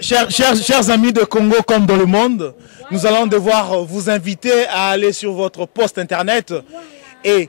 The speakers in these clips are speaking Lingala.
Chers amis de Congo comme dans le monde, nous allons devoir vous inviter à aller sur votre poste internet et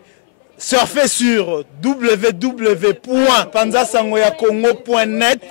surfer sur www.panzasangoyacongo.net.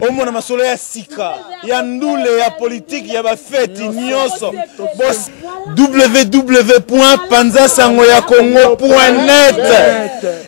Omona masolo ya sika ya ndule ya politique ya bafeti nyonso www.panzasangoyacongo.net.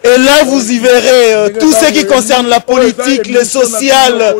et là vous y verrez tout ce qui concerne la politique, le social,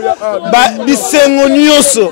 bisengo nyonso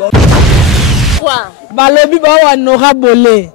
balobi ba honorable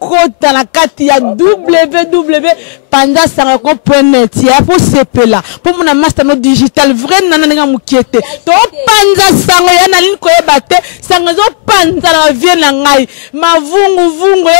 kota na kati ya www.panzasangoyacongo.net ya po sepela po mona master no digital vrai nana nga mukiete to panza sango ya na liko yebate sango zo panza na vie na ngai mavungu vungu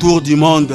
tour du monde.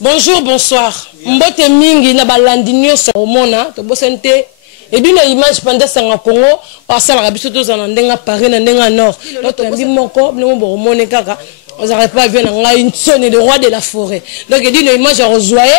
Bonjour, bonsoir. Mbote mingi na balandi nyonso omona to bosente et bien image Panza Sango Congo pasala rabiso to za ndenga Paris na ndenga nord to mbi moko bino bo omone kaka on n'arrête pas bien nga une sonne de roi de la forêt donc il dit une image rejoyé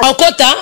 en kota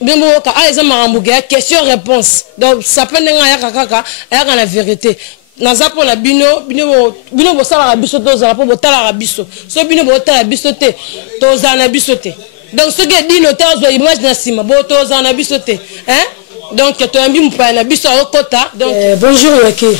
bien ka aiza marambuga question réponse donc ça peut ndenga ya kaka ya la vérité naza pour la bino bo sala biso to za po botala biso so bino botala biso te to za na biso te donc ce que dit notaire zo image na sima bo to za na biso te hein donc to ambi mpa na biso au kota donc bonjour Yaki.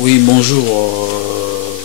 Oui, bonjour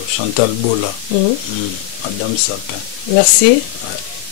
Chantal Bola. Madame Sapin. Merci.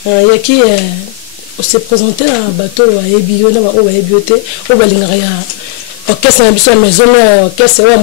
Yaki on s'est présenté à bateau à Ebio na o Ebiote o balingaya. Ok, c'est un biso maison, ok, c'est le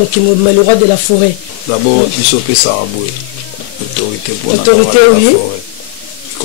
roi de la forêt. D'abord, biso pe saraboué. Autorité pour la forêt.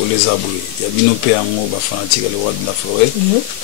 Les aboués. Il y a bino pe ango ba fanatique le roi de la forêt.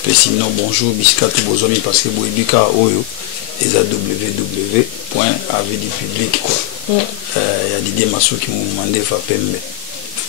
Puis sinon bonjour bisika tout bozomi parce que boibika oyo les www.avdpublic quoi. Il y a Didier Massou qui m'ont demandé fa pembe.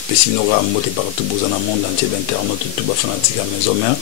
Puis sinon ra moté partout bozana monde entier d'internet tout ba fanatique à maison mère.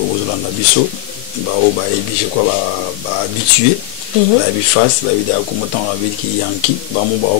Bozolanda biso. Je crois habitué face qui Yankee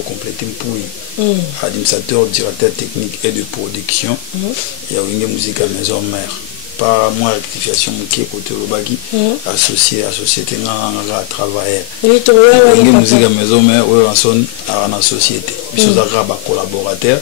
compléter pour administrateur directeur technique et de production il y a une musique à maison mère pas moi rectification qui est côté Lobaki associé à société à travailler une musique à maison mère ou en son à la société ils sont collaborateurs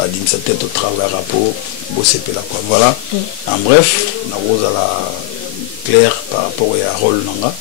administrateur au travail rapport bosser là quoi voilà en bref na rose à la clair par rapport à rôle nanga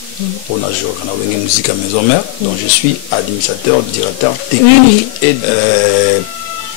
on a joué on a une musique à maison mère donc je suis administrateur directeur technique et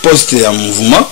poste en mouvement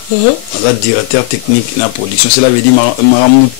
directeur technique dans la production cela veut dire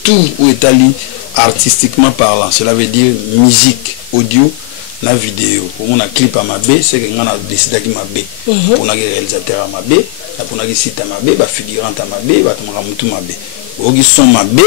tout ou étali artistiquement parlant cela veut dire musique audio la vidéo on a clip à ma b c'est que on a décidé que ma b on a réalisateur à ma b on a site à ma b figurant à ma b tout ma b on son ma b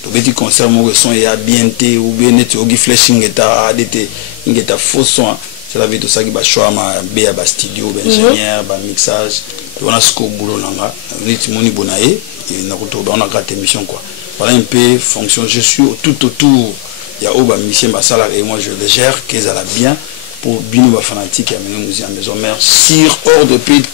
to beti concert mo son ya bien te ou bien net ogi flashing eta adete ingeta faux son cela veut tout ça qui ba choix ma b ya ba studio ba ingénieur ba mixage on a ce ko boulot nanga nit moni bonaye et na ko on a gratté mission quoi voilà un peu fonction je suis tout autour il y a oba mission ba sala et moi je le gère qu'ils ala bien pour bino ba fanatique ya musique à maison mère sur hors de pays de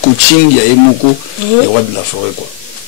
coaching il y a Emoko les rois de la forêt quoi.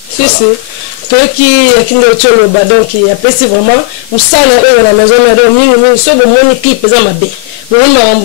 Si, si. Toi qui est donc il y a vraiment où ça la maison mais so bon mon équipe ça m'a bé bon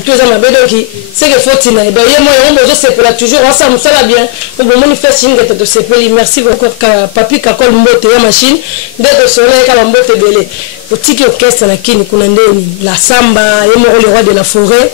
tout ça m'a bé donc c'est que faut il donc moi on besoin c'est pour toujours ensemble ça va bien bon mon fasting de c'est pour merci beaucoup papi kakol mbote ya machine de soleil kala mbote belé petit orchestre na kini kuna ndeni la samba et le roi de la forêt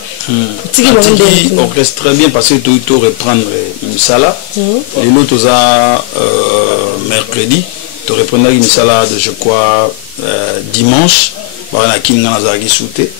petit orchestre très bien parce que tout reprendre une sala les autres mercredi tu reprendras une salade je crois dimanche voilà qui n'a pas sauté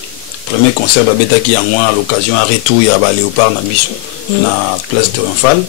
premier concert babeta qui a moi à l'occasion à retour il y a ba léopard na biso na place triomphale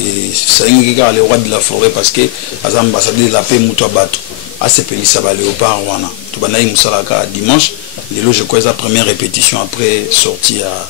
et c'est un gars le roi de la forêt parce que as ambassadeur de la paix muto bato a sepeli ça ba léopard wana to banayi musalaka dimanche lelo je crois la première répétition après sortie à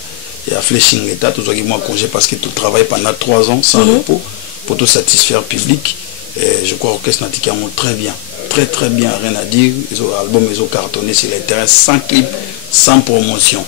flashing état tout ça qui moi congé parce que tu travailles pendant 3 ans sans repos pour tout satisfaire public. Et je crois que l'orchestre Natika ont très bien, rien à dire. Ils ont album, ils ont cartonné sur les terrains, sans clip, sans promotion.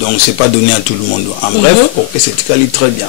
Donc c'est pas donné à tout le monde. En bref, orchestre c'est très bien.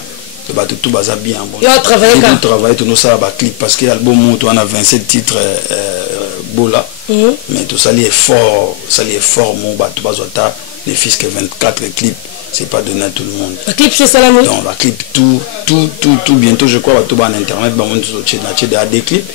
Tout basa bien. Il a travaillé quand travailler tout ça ba clip parce que l'album on a 27 titres bola. Mais tout ça est fort, mon ba tout bazota les fils que 24 clips, c'est pas donné à tout le monde. La clip c'est ça la musique. Donc la clip tout bientôt je crois va tout en internet ba on tu des clips.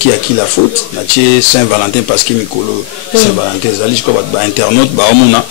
Qui a qui la faute na Saint-Valentin parce que Mikolo Saint-Valentin zali je crois ba internaute ba omona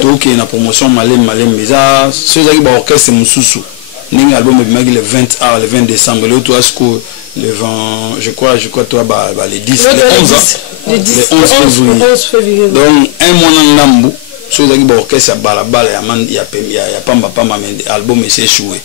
tout qui na promotion malem mais ça ceux qui ba orchestre mususu ning album le 20 le 20 décembre le toi le 20 je crois toi ba les 10 les 11 février donc un mois ngambu ceux qui ba orchestre bala ya pamba mais album c'est échoué.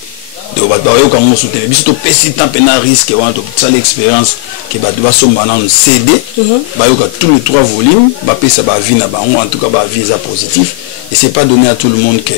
Donc quand on soutient mais surtout petit temps pena risque on ça l'expérience que ba doit somba na CD ba yo tous les 3 volumes ba pesa ba vie na ba en tout cas ba visa positif et c'est pas donné à tout le monde que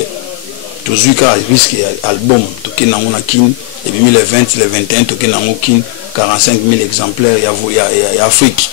tout zuka risque album to ke na on kin et puis le 20 le 21 to ke na on kin 45 000 exemplaires ya Afrique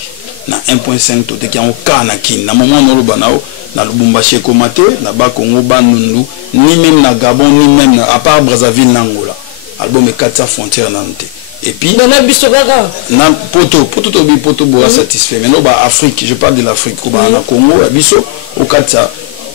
na 1.5 to te ki on kana kin na moment no lo banao na Lubumbashi Komate na ba Congo Bandundu ni même na Gabon ni même à part Brazzaville Angola album est 4 frontières nanté et puis na bisogara na poto boa satisfait mais no ba Afrique je parle de l'Afrique ba na Congo biso au 4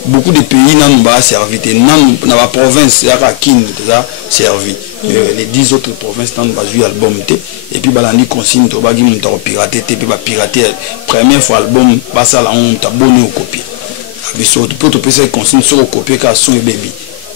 beaucoup de pays nan ba servi nan na ba province ya kin déjà servi les 10 autres provinces nan ba jouer album té et puis balandi consigne to ba gi mu ta pirater té pe ba pirater première fois album ba ça la on ta bonné au copier biso pour te penser consigne sur copier ka son baby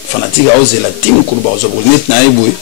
fanatique a osé la team ko ba zo net na eboy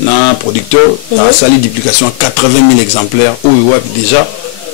na producteur ta sali duplication 80 000 exemplaires ou déjà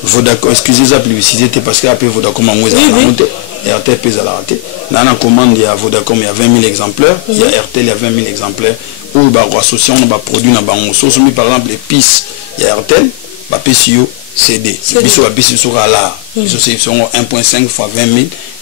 Vodacom excusez la publicité parce que après Vodacom a moins à monter RTL pèse à la rater na commande il y a Vodacom il y a 20 000 exemplaires il y a RTL il y a 20 000 exemplaires ou ba association on ba produit na ba on soumis par exemple les pistes il y a RTL ba PCO CD biso ba biso sur la biso c'est 1.5 fois 20 000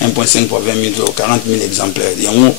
1.5 fois 20 000 40 000 exemplaires il y a un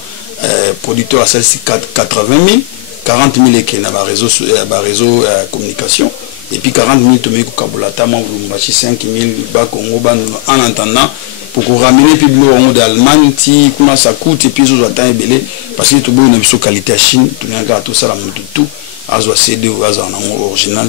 producteur à celle-ci 80 000 40 000 et na ba réseau communication et puis 40 000 to meko kabulata ma Lubumbashi 5 000 ba Congo ba en attendant pour qu'on ramène puis l'eau d'Allemagne ti comment ça coûte et puis aux attend belé parce que tout bon na biso qualité à Chine tout nga tout ça la tout azo CD ou azo en original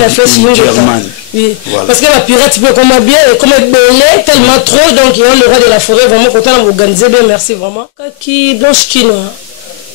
la fait Germanie oui voilà. Parce que la pirate peut comme bien et comme belé tellement trop donc il y a le roi de la forêt vraiment content d'organiser bien merci vraiment qui blanche kino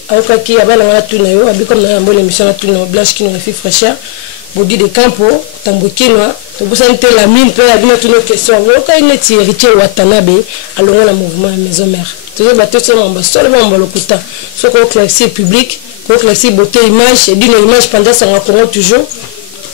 avec qui abana na tout na yo abi comme na bonne émission na tout na blanche kino la fille fraîcheur bodi de campo tambokino to busante la mine pe abina tout nos questions ko ine ti héritier Watanabe alonga na mouvement maison mère to ba to se mamba seulement lokuta so ko classé public ko classé beauté image et d'une image pendant ça on comprend toujours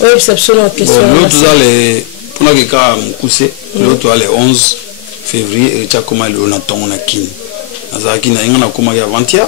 oui exception en question l'autre les pour que ka mukuse l'autre les 11 février et comment le na ton na kin azaki na ngana kuma ya avant-hier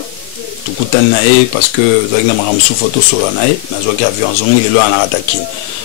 tukutana parce que zagina maramsu photo sur la nae na zoki avion zongi le lo ana attaquer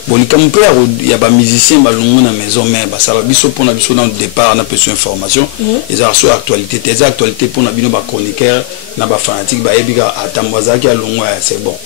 bon ni comme père il y a ba musicien balungu na maison mais ba sala biso pour na biso dans le départ na besoin information les arso actualité des actualités pour na bino ba chroniqueur na ba fanatique ba ebiga atambwazaki alungu c'est bon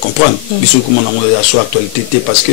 comprendre biso comment na mo arso actualité parce que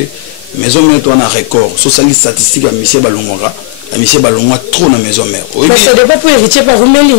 maison mais toi na record socialiste statistique à monsieur balungora Michel Balonga trop dans maison mère. Mais ça devait pas hériter par Roumeli.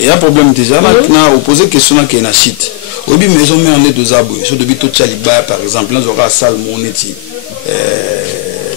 Il y a un problème déjà. Maintenant, opposé question qui est na shit. Au début maison mère on est deux aboués. Sur depuis tout Chaliba par exemple, là on aura salle mon eti.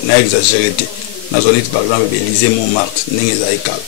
Na exagéré. Na zone par exemple Élysée Montmartre, n'engeza ekal.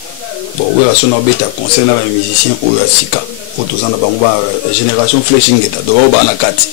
Bon, oui la son obeta concerne les musiciens ou sika. Autour na bangwa génération flashing eta do ba na kati.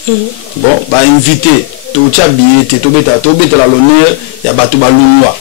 Bon, ba invité tout chabié, tout beta la l'honneur, ya batu balungwa.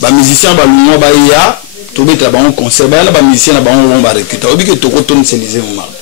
Ba musicien ba lungo ba ya to beta ba on concert ba na ba musicien na ba on ba recruter obi que to ko ton Élysée Montmartre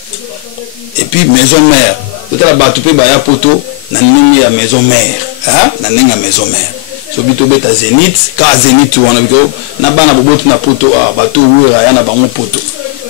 et puis maison mère to la ba to pe ba ya poto na ningi ya maison mère na ninga maison mère so bito beta Zénith ka Zénith wana biko na bana boboto na poto ba to wura ya na ba on poto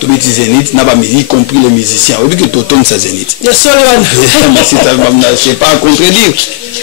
to beti Zénith na ba musique compris les musiciens obi que to ton sa Zénith bien sûr c'est pas à contredire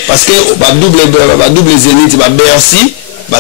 parce que ba double Zénith ba Bercy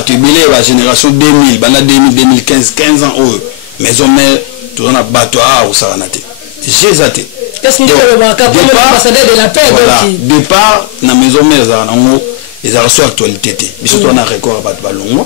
tu bilé la génération 2000 bana 2000 2015 15 ans maison mère tout on a bateau ou saranate j'ai zaté qu'est-ce que le ambassadeur de la paix départ na maison mère za nango les arso actualité biso to na record ba balongo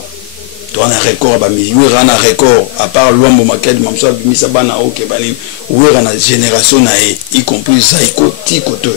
tu as un record ba mi oui un record à part Luambo Makel mamso bimisa bana OK bani oui na génération na y compris Zaiko Tikoto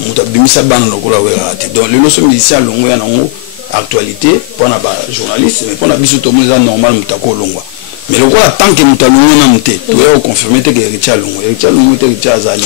muta bimisa bana lokola wera te donc le loso musicien longo ya nango actualité pour na ba journaliste mais pour na biso to moza normal mutako longwa mais lokola tant que mutalongo na mute tu es confirmer que Richard Longo te Richard Zali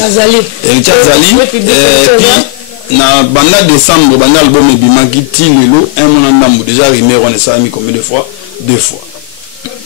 na banda décembre banda album ebimaki ti lelo un mois ndambo déjà rimé on est ça mis combien de fois 2 fois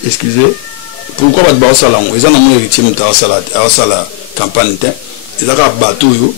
excusez pourquoi ba ba sala on ezana mo héritier muta sala campagne te ezaka bateau yo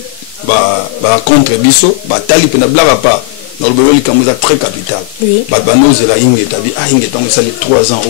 ba contre biso ba tali pena blaga pas dans le bébé comme ça très capital ba banoze la inge tabi inge tant ça les 3 ans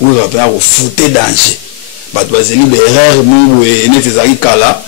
au ba au fouter danger ba doazeli be erreur mu et ne tezaki kala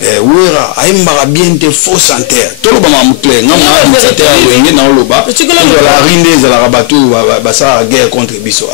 wera aimba bien te faux santerre tout le bama mukle ngama santerre wenge na oloba la rinde za la rabatu ba sa guerre contre biso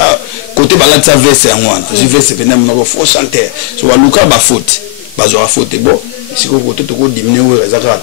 côté balatsa veste en wana je veste pena mo faux santerre so waluka ba faute ba zo faute bon siko côté to ko diminuer wera za ka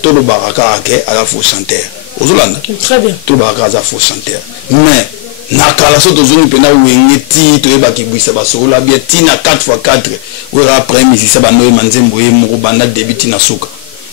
tout le baraka ke à la faux santerre ozolanda très bien tout baraka za faux santerre mais nakala soto zoni pena wenge ti to eba kibwisa basola bien ti na 4x4 wera après misi sa banoye manzembo ye moko banda débit na suka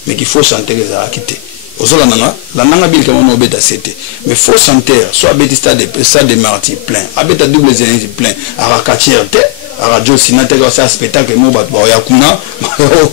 mais qu'il faut chanter za akite osola nanga la nanga bil kama no beta c'était mais faut chanter soit beti stade de martyr plein abeta double zénith plein ara kacherte ara jo sinate ko sa spectacle mo bat ba ya kuna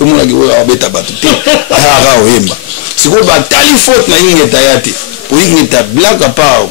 mo la ki abeta batute ara oyemba siko ba tali faute na ingeta yate pour ingeta black apart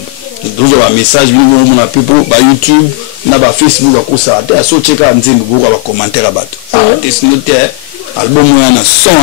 dozo ba message bino mo na people ba YouTube na ba Facebook ba ko sa te so cheka nzembo ko ba commentaire bato this note album ya na son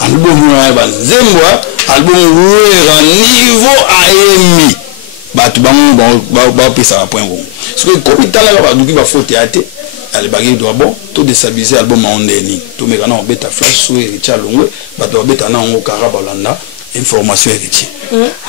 album ya ba nzembo album ya niveau aemi bato ba pesa point bon parce que comme itala ba duki ba faute ate ale bagi do bon to déstabiliser album en ndeni to me kana beta flash so Richard Longo bato beta na ngo karaba landa information héritier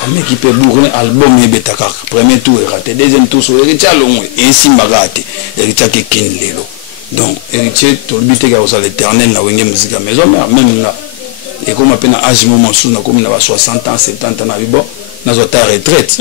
mais qui peut bourrer album et betaka premier tour raté deuxième tour sur Richard Longo et simbaga raté Richard ke kin lelo donc héritier to le but ga osala l'éternel na wenge musique maison même là et comme appena âge moment sous na comme na 60 ans 70 ans na bibo na zo ta retraite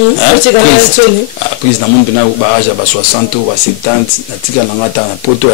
prise na monde na ba âge ba 60 ou ba 70 na tika na ngata na poto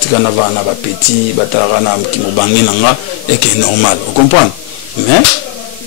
tika na va na ba petit batara na ki mo bangi na nga et que normal vous comprenez mais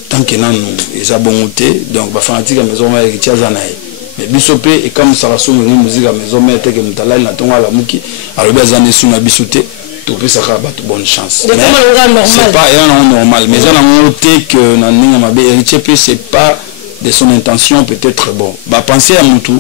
tant que non ils a bon goûté donc ba fanatique à maison avec Tchazanaï mais bisopé et comme ça rassure une musique à maison mais que mutala na tonga la muki alors bien zane sous na bisoté tout peut ça ba bonne chance c'est pas normal mais on a noté que na ninga mabe héritier c'est pas de son intention peut-être bon ba penser à mutu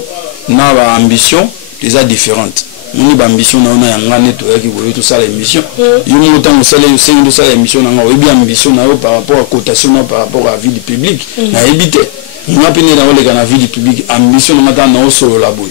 na ba ambition déjà différente moni ba ambition na ona yanga neto yaki boyo tout ça l'émission yo mo tant ça tout ça l'émission na ngo bien ambition na yo par rapport à cotation par rapport à vie du public na éviter moi pene na ole kana vie du public ambition na mata na solo la boy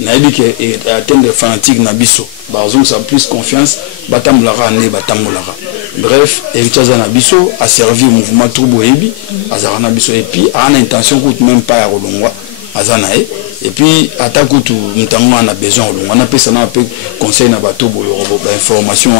na éviter et atteindre fanatique na biso ba ozon ça plus confiance batamulaka ne batamulaka bref héritier na biso a servi au mouvement turbo ebi azana biso et puis a une intention coûte même pas ya kolongwa azana et puis attaque tout mutango on a besoin on a pesa na peu conseil na bato boyo ba information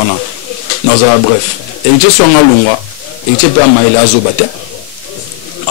on a bref héritier so ngalongwa héritier pa maila zo bata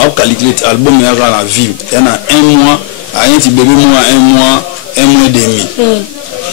au calculate album ya la vie il y en a 1 mois a un petit bébé mois 1 mois et demi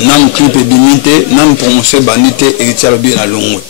nan clip bimité nan promotion banité héritier bien na longwe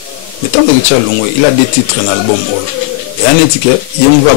mais tant que Richard Longo il a des titres dans l'album et un étiquette il me va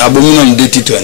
abominant des titres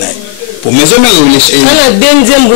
pour maison mais on a deuxième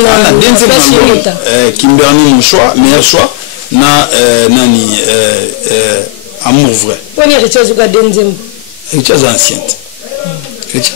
Kimberly mon choix meilleur choix na nani amour vrai on est Richard Zuka deuxième Richard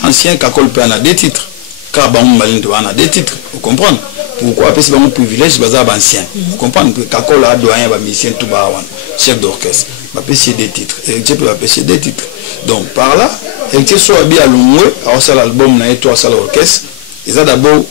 ancien Kakol pe na des titres car ba malindo ana des titres vous comprenez pourquoi parce que mon privilège bazar ancien vous comprenez que Kakol a doyen ba musicien tout ba wan chef d'orchestre va pêcher des titres et tu peux pêcher des titres donc par là et tu sois bien à l'ongwe alors ça l'album na et toi ça l'orchestre ils a d'abord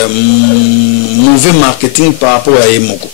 mauvais marketing par rapport à Emoko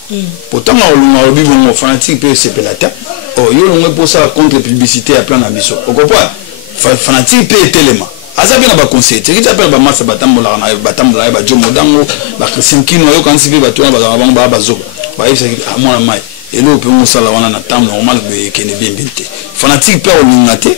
pourtant on a vu mon fanatique peut se pelata oh yo l'ongwe pour ça contre publicité à plein ambition vous comprenez fanatique peut tellement azabi na ba conseil tu appelles ba massa batambola na batambola ba jomo dango ba Christian Kino yo quand si ba toi ba bazo ba yesa amona mai et là on peut on sala wana na tam normal be kene bien binté fanatique pe olingate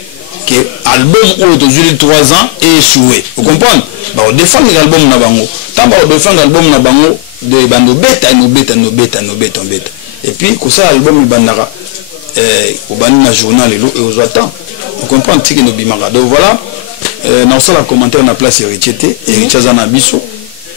que album où de 3 ans est échoué. Vous comprenez? Bah on défend l'album na bango. Tant on défend l'album na bango de bando beta. Et puis comme ça album bandara au bani na journal et aux attend. Vous comprenez que nos bimara. Donc voilà, dans ça la commentaire na place héritier Zana Bisso.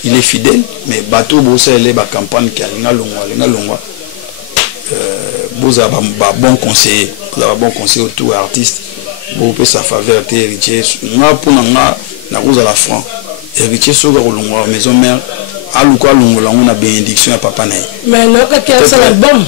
Il est fidèle, mais bateau bossa elle est ba campagne qui a linga longwa. Vous avez un bon conseiller, autour artiste. Vous pouvez sa faveur héritier. Moi pour na cause à la franc. Héritier sur le maison mère. À l'ouka on a bénédiction à papa naï. Mais non quand il y a l'album.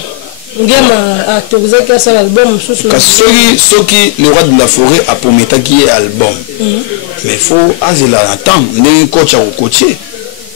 Ngema autorisé qu'il y a l'album. Ceux qui le roi de la forêt a promis qui est album. Mais il faut azela attendre. Ne coach à coacher.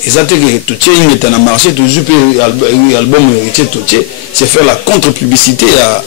Exactement que tout est dans le marché, tout album héritier tout c'est faire la contre-publicité à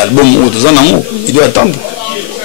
album aux ans. Il doit attendre.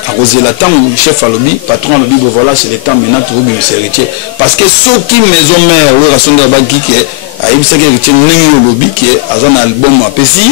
À cause de la temps où chef à lobby, patron à lobby, voilà c'est le temps maintenant tout le c'est héritier. Parce que ceux qui maison mère ou raison de la banque qui est à il s'est héritier au lobby qui est à un album à PCI.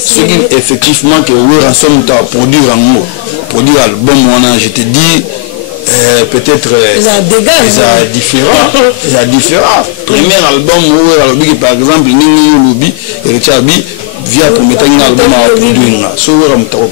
Ceux qui effectivement que ou raison de produire un produire album je te dis. Peut-être c'est différent. Premier album où par exemple Ningi Lobby héritier via pour mettre un album à produire so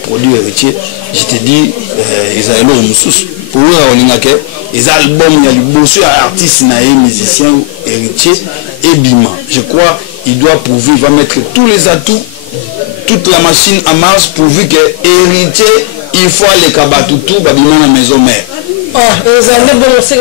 produire héritier je te dis ils ont l'homme sous pour les albums il y a le bossé artiste musicien héritier et bima je crois il doit prouver il va mettre tous les atouts toute la machine en marche pourvu que héritier il faut aller kabatu tout babima la maison mère. Oh, ils ont bon aussi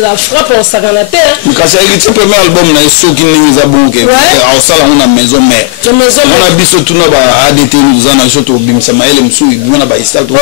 la frappe en saganateur. Quand c'est le premier album là, ceux qui nous a bouqué. En salle on a maison mère. On a biso tout na ba ADT nous en a surtout bim Samael msu on a ba histoire tout.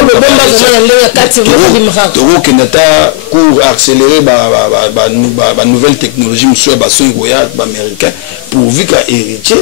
To que nata cours accéléré ba nouvelle technologie msu ba son goya ba américain pourvu qu'à héritier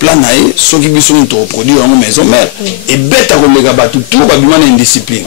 plan naé ceux qui biso nous produire en maison mère et bête à kolega ba tout ba bima na indiscipline.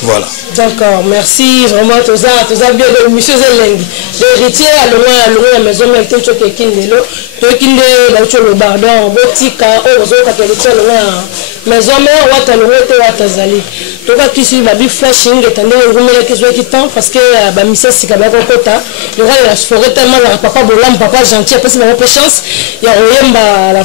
Voilà. D'accord, merci vraiment tout ça bien de monsieur Zelengi. L'héritier à loin la maison mais tout ce qui est là, tout qui est là sur le bardon, botika, ozo katolika loin maison mais wata loin te wata zali. Tout cas qui suit babi flashing et tandis on remet les questions qui temps parce que ba monsieur sikaba kokota, le roi de la forêt tellement la papa bolam papa gentil parce que ma chance ya oyemba la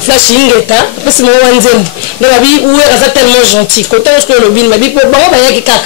flashing et ta parce que moi wanzembo. Donc babi où est tellement gentil. Côté ce que le bin babi pour ba ya ki kaka.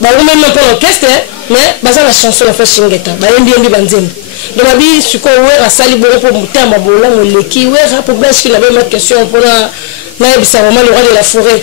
Bah on même pas l'orchestre mais baza la chanson la fait chingeta ba yembi banzembo donc babi suko wera sali boro pour mutamba bola moleki wera pour blanche qui la même question pour la bisa vraiment le roi de la forêt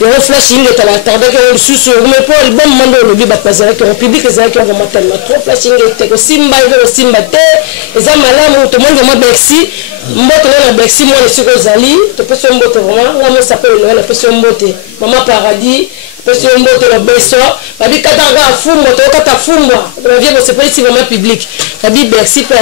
le flash chingeta la tarde que le susu mais pour le bon mando le biba passer que le public est qui vraiment tellement trop flash chingeta ko simba te eza malamu tout le monde mo Bexi mbote na Bexi moi le suko zali to peut se mbote vraiment la mo s'appelle le peut se mbote maman paradis parce que mbote le beso babi katanga fumbo to kata fumbo la vie c'est pas ici vraiment public babi Bexi payé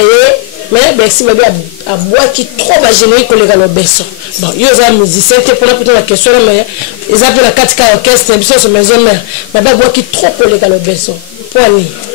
mais Bexi babi a bois qui trop va générer que le beso bon yo za musicien te pour la question mais ils appellent la 4K orchestre biso sur maison mère babi bois qui trop pour le beso point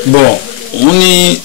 bon on y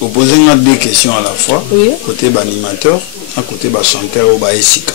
opposé à deux questions à la fois côté animateur à côté chanteur ou esika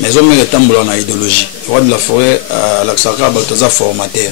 mais on met tambola na idéologie roi de la forêt à l'axaka baltaza formateur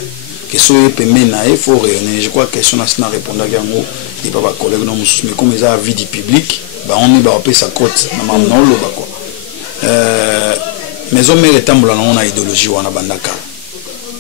que soit pemé na il faut rayonner je crois que question na répondre à yango et pas collègue non mais comme ils a vie du public bah on est ba sa côte na mamno lo ba quoi mais on met tambola na idéologie wana bandaka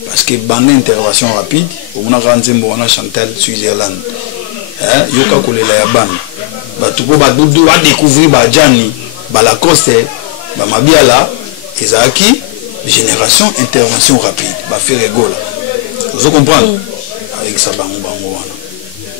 parce que bande intervention rapide on a Ranzembo on a Chantal Switzerland yoka kolela ya ban batu po ba dudu ba découvrir ba jani ba Lacoste ba mabiala ezaki génération intervention rapide ba faire rigola vous comprenez avec ça bango wana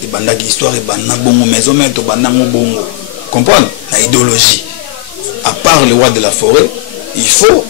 et bandaki histoire et banna bongo maison mais to banna bongo comprendre la idéologie à part le roi de la forêt il faut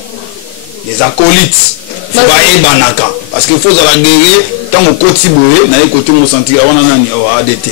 les acolytes faut ba banaka parce qu'il faut la guerre tant au côté boé na côté mo sentir on nani ADT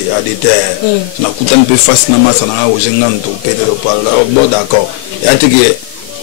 na kutana pe face na masa na o jenganto peut-être par là bon d'accord et atike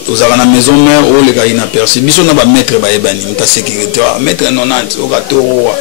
aux na maison mère o le gars inaperçu biso na ba mettre ba ebani mta sécurité mettre 90 o gatoro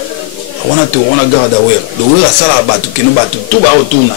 on a garde aware do wera sala batu kino batu tout ba autourna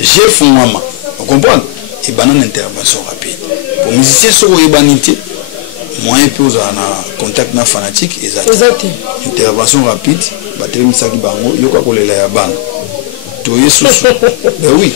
j'ai fumama on comprend et banane intervention rapide pour musicien so ebanité moyen pour un contact na fanatique exact intervention rapide batterie saki bango yoka kolela ya bana toye susu ben oui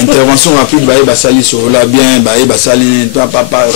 intervention rapide baye basali sur la bien baye basali papa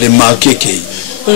les marqués qui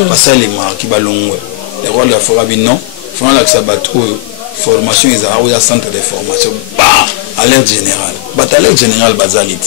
basali les marqués balongwe les rôles la fora non fona la sabato formation ils ont centre de formation bah alerte générale alerte générale bazalit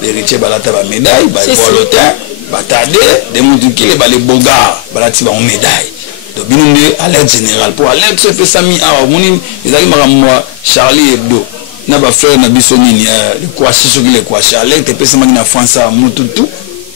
l'héritier balata ba médaille ba volontaire batade des moudukile ba les bogards balati ba médaille donc binunde alerte générale pour alerte se fait sami a moni ezali makamwa Charlie Hebdo na ba frère na biso nini le kwashi soki le kwashi alerte pesa mangi na France mututu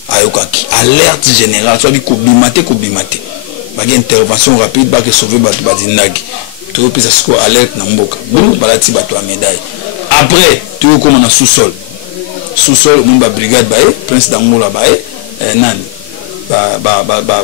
ayokaki alerte générale soit bi ko bimate ba intervention rapide ba ke sauver batu badinaki to pesa siko alerte na mboka bon balati batu a médaille après tu comme na sous-sol mumba brigade bae prince d'Angola bae nani ba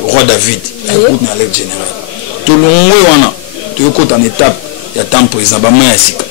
roi David écoute na alerte générale tout le monde wana tu ko en étape ya temps présent ba maya sika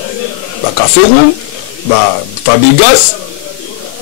ba café roux ba Fabigas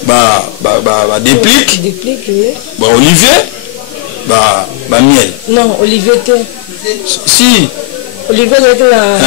ba déplique ba Olivier ba miel non Olivier si Olivier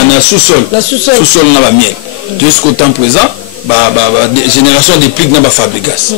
na sous-sol na ba miel jusqu'au temps présent ba génération déplique na ba Fabrigas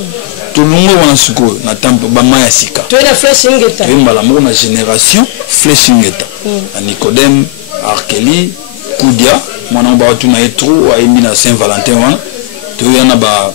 tout le monde wana siko na tempo ba maya sika tu es la flèche ngeta mbala mo na génération flèche ngeta na Nicodème Arkeli Koudia mwana ba tu na etro aimbi na Saint-Valentin wana tu yana ba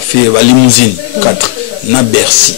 fait ba limousine 4 na Bercy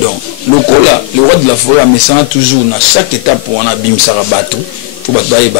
donc le cola le roi de la forêt mais ça toujours na chaque étape on a bimsara bateau pour baye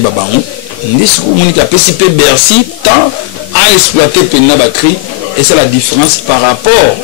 bango ndisiko moni ka PCP Bercy tant à exploiter penna bakri et c'est la différence par rapport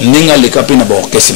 ninga le capé na ba orchestre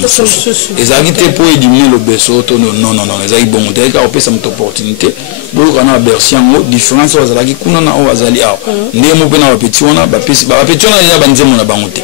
ezali te pour éliminer le beso non ezali bon monter ka opesa une opportunité bo kana Bercy ngo différence wazalaki kuna na wazali aw ndemo pe na ba petit wana ba petit wana ya banzemo na bango te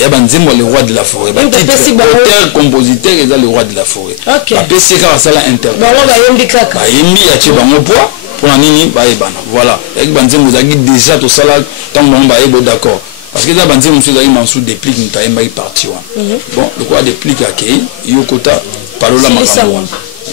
ya banzemo le roi de la forêt ba auteur compositeur et le roi de la forêt ba PC ka sala interprète ba yembi kaka ba yembi ya che bango poa pour nini ba ebana voilà et banzemo zaki déjà to sala tant bon ba ebo d'accord parce que za banzemo so zaki mansou déplique ntaemba parti wana bon le quoi déplique akei yokota parola makambo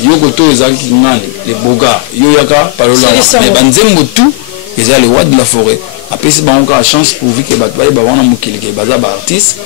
yokoto ezaki ngani les bogards yoyaka parola mais banzemo tout ils ont le roi de la forêt après c'est bon encore chance pour vu que ba wana mukili ke baza ba artiste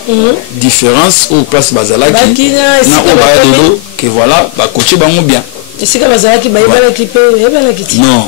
différence au place bazalaki na o ba de que voilà ba coacher bango bien et c'est que bazalaki ba yeba l'équipe yeba la kiti non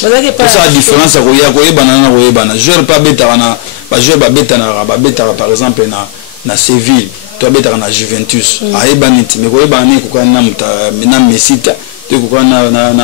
bazalaki pas ça différence ko ya ko yeba na ko yeba na joueur pas beta wana ba joueur ba beta par exemple na Séville to beta na Juventus ayeba niti mais ko yeba ni ko kana na Messi tu comprends na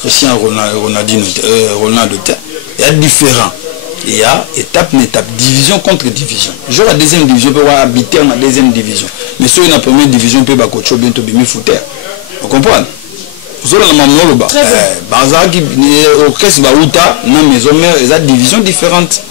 Cristiano Ronaldo il y a différent il y a étape division contre division genre la deuxième division peut habiter dans la deuxième division mais sur la première division peut ba coach bientôt bimi footer vous comprenez vous avez la mamolo ba bazaki orchestre ba uta na maison mère et division différente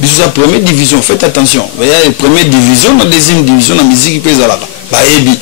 biso sa première division faites attention il y a la première division la deuxième division la musique peut za là ba ebi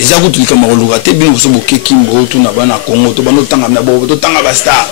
ezako tulika makolukate bino kusobo kekimbo to na bana Congo to bano tanga na bo to tanga ba star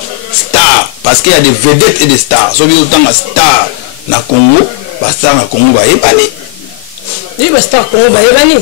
parce qu'il y a des vedettes et des stars so bino tanga star na Congo ba star na Congo ba ebani ni ba star Congo ba ebani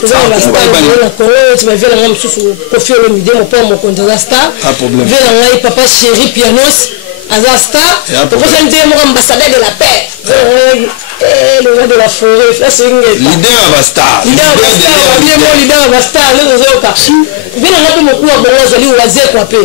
to ba star na Congo tu va vers ngam susu Koffi Olomide mo pa mo kontra star vers ngai papa chéri pianos aza star to ko sente mo ambassadeur de la paix le roi de la forêt là c'est une leader va star leader va star le zoka vile ngapi mkuu wa bongo zali waze kwa pe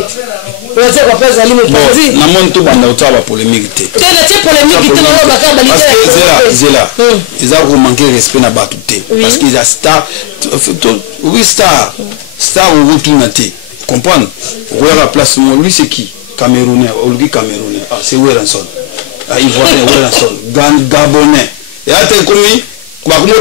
zali mpanzi na monto banda utaba polémique te tena te polémique te na ba ka ba leader zela ils ont manqué respect na batu te parce qu'ils a star oui star ou retourna te comprendre roi place lui c'est qui Camerounais ah c'est Weranson Ivoirien Weranson Gabonais et à tel comme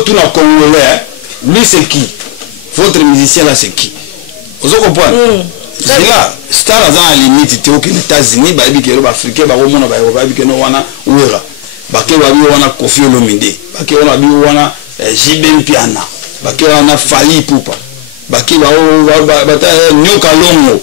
tout na Congolais lui c'est qui votre musicien là c'est qui vous comprenez c'est là star à la limite te aux États-Unis ba bi ke ba africain ba romona ba bi ke no wana wera ba ke ba bi wana Koffi Olomide ba ke wana bi wana JB Piana ba ke wana Fally Ipupa ba ke ba Nyoka Longo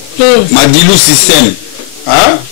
Madilu System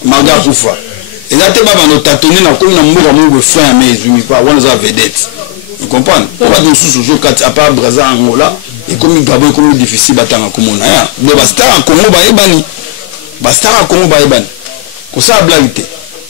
Maga Kufa et là te baba no tatoni na komi na mboka mungu frère mais izumi pa wana za vedette Vous comprenez? Pourquoi nous sommes toujours à part Brazza Angola et comme Gabon comme difficile battre comme on a. Donc basta à Congo baebani. Basta à Congo baebani. Comme ça blagité.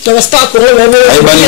Basta à Congo baebani.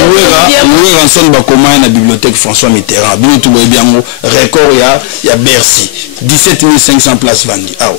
Nous rançon bakoma na bibliothèque François Mitterrand. Bien tout bien record il y a Bercy. 17 500 places vendues. Ah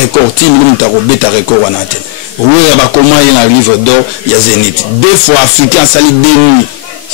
record team nous t'a beta record en Athènes. Oui, bakoma il y a un livre d'or, il y a Zénith. Deux fois africain sali des nuits.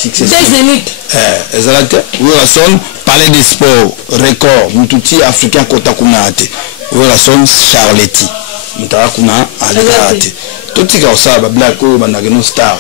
Des Zénith. Exactement. Oui, son palais des sports record. Mututi africain kota kuna ate. Oui, son Charletti. Mutara kuna alika ate. Tout ce qu'on sait, black ou banageno star.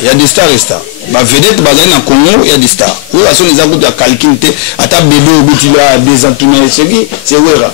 Il y a des stars et stars. Bah vedette bazali na Congo, il y a des stars. Oui, son les agout à calculter. Ata bébé au bout il a des entournements. C'est Wera.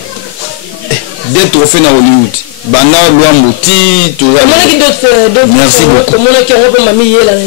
Des trophées na Hollywood. Bana Luamouti, tout ça. Merci beaucoup.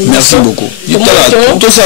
Merci beaucoup. Tout ça,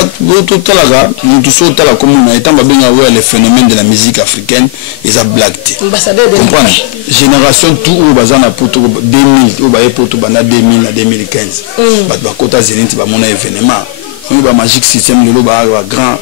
tout là, nous tous autres là comme on a été bien aware les phénomènes de la musique africaine, ils ont blagué. Comprenez? Génération tout au bazana pour 2000, au baye pour tout bana 2000 à 2015. Bah kota Zénith bah mon événement. On va Magic System le ba grand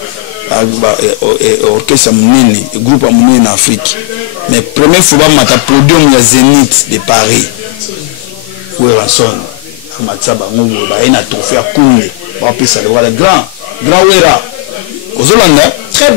orchestre munene groupe munene en Afrique. Mais première fois mata podium ya Zénith de Paris. Où ranson amatsaba ngobo ba ina trophée Koulé. Ba pesa le voilà grand wera. Ozolanda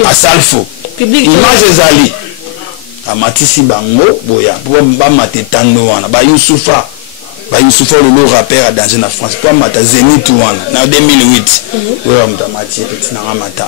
à Salfo. Image ezali. Amatisi bango boya ba matetano wana ba Youssoufa le rappeur à danger en France. Pas mata Zénith wana na 2008. Wera mtamati petit na mata.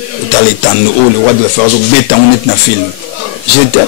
Le roi de la faire bêta on est na film. J'étais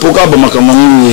pourquoi bamakamani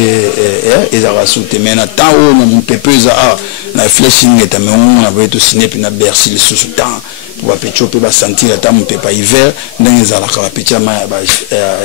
et ça rasoute mais na temps où mon pépé ça na flashing est mais on a été ciné puis na Bercy le sous-temps pour péchoper ba sentir ta mon pépé hiver dans les ala ka pécha ma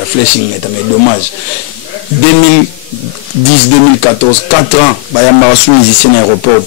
flashing est mais dommage 2010 2014 4 ans ba ya marasu musicien aéroport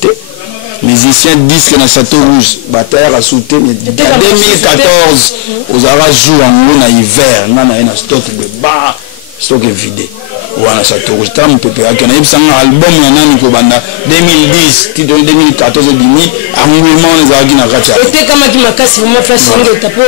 musicien disque na Château Rouge bataille à sauter mais 2014 aux ara jour en na hiver na stock de bar stock est vidé wana Château Rouge tam pepe akena ibsanga album ya nani ko banda 2010 ti 2014 bini engouement les argi na kacha était kama ki makasi vraiment flashing tapo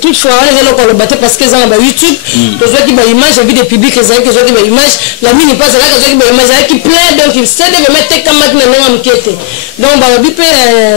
toute fois on les lokolo batte parce que ça ba YouTube to zo ki ba image vie de public ça que zo ki ba image la mini passe là que zo ki ba image qui plaît donc il sait de mettre kama ki na nga mkete donc ba bipe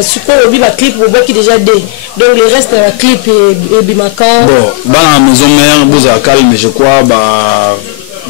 suko obi ba clip bo ki déjà dé donc le reste la clip et bimaka bon bana maison mère boza calme je crois ba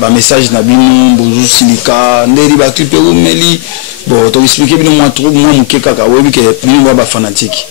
message na bino bozu silika nderi ba clip ou meli bon to expliquer bino moi trop moi mukeka ka webi ke bino ba fanatique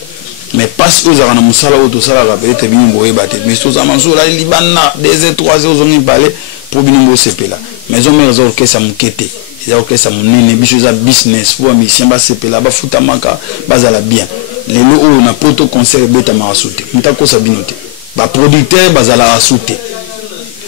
mais parce que za na musala o to sala ka peut-être bino boye ba te mais so za manzo la libana 2-3 heures on parler pour bino bo sepela maison mère za que ça mukete za que ça munene biso za business pour mission ba sepela ba futamaka bazala bien lelo o na poto concert beta ma sauter mutako sa binote ba producteur bazala sauter.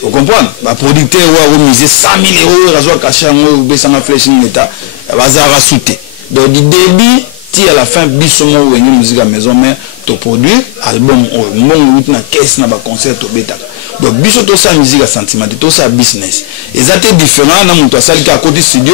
Vous comprenez? Le producteur a remisé 100 000 euros, il a caché un mot, il a flèche en état, il a sauté. Donc, du début, à la fin, bissomo ou une musique à maison mère, tu produis, album, mon route na caisse, na ba concert, tu bêta. Donc, bisso tout ça musique à sentiment, tout ça business. Et ça c'est différent, na mon toisal qui à côté studio,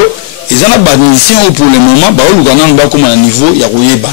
ils en a pas mission pour le moment, bah, ou gagnant ba comme à niveau, il y a rouillé ban.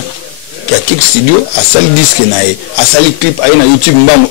Qui a quelques studios, à salle disque nae, à salle clip, à YouTube, mbamo,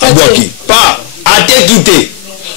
à boaki, pas. A te quitté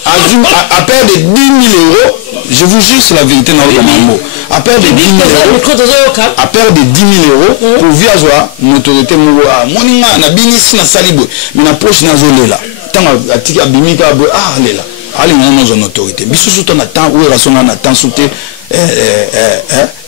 à perdre de 10 000 euros, je vous jure c'est la vérité dans le mambo. À perdre de 10 000 euros, à perdre de 10 000 euros pour via joie, notoriété moua, moninga na binis na salibo, mais na poche na zolela. Tant à tika bimika bo ah lela. Ali na zone autorité. Biso surtout na temps où rason na temps souté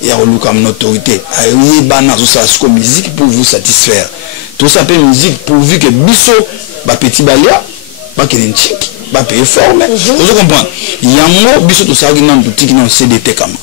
ya oluka autorité. Ayi bana zo sa sko musique pour vous satisfaire. Tout ça peut musique pourvu que biso ba petit balia pas qu'il est chic, pas payer fort, mais vous comprenez. Il y a un mot, biso to sagi nan to tiki nan CDT kama.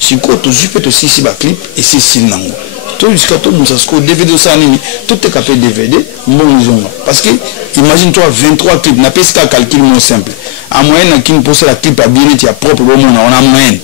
Si quoi to jupe to si ba clip et si nango. To jusqu'à tout ça ce DVD ça anime, tout est capé DVD, bon zonga. Parce que imagine toi 23 clips, n'a pas ce calcul mon simple. En moyenne qui me pose la clip à bien être propre bon on a moyenne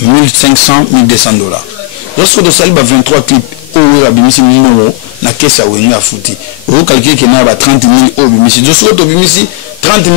1500 $1200. Lorsque to sali ba 23 clips au rabimisi numéro na kesa wenga futi. Vous calculez que na ba 30 000 au bimisi. Je souhaite au bimisi $30 000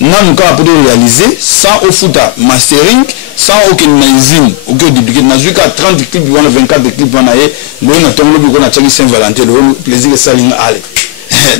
nan ka pour réaliser sans au futa mastering sans aucun usine aucun dupliquer na zuka 30 clips 24 clips wana ye le na tongo bi ko na chaki Saint Valentin le plaisir salinga ale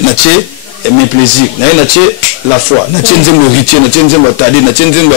natie mes plaisirs natie la foi natie nzembo héritier natie nzembo atadi natie nzembo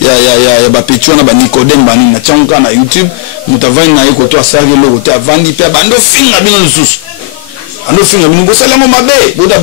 ya bapetio na banicodème bani natie nka na YouTube mutavani na yeko to asari loko te avandi pe bando finga bino lususu ando finga bino bosalango mabe boda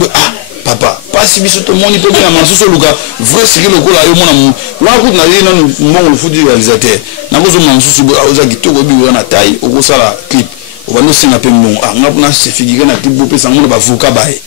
papa pasi biso to moni pe na mansuso luka vrai siki lokola yo mona wakuti na yena mbongo le fudi réalisateur na kozo mansusu oza kitoko bi na taille okosala clip obando singa pe mbongo ngapuna se figure na clip bope sango ba vuka bae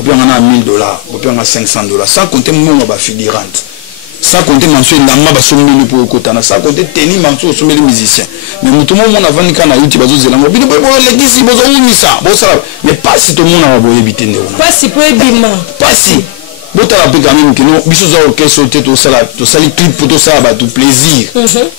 opianga na $1000 opianga $500 sans compter mbongo ba figurante sans compter mensuel ndamba ba sombeli pour kotana sans compter tenir mensuel sombeli musicien mais mutumo mona vanika na YouTube bazo zela mobili bo legisi bozo umisa bosala mais pas si to mona ba boye bitende pas si po ebima pas si botala pe quand même que non biso za orchestre te to sali clip pour to ça ba tout plaisir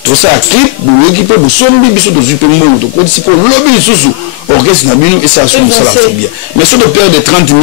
to ça clip bo équipe bo sombi biso to zupe mbongo to kodisi ko lobby susu orchestre na bino et ça sonne ça fait bien mais sur de perdre 30 000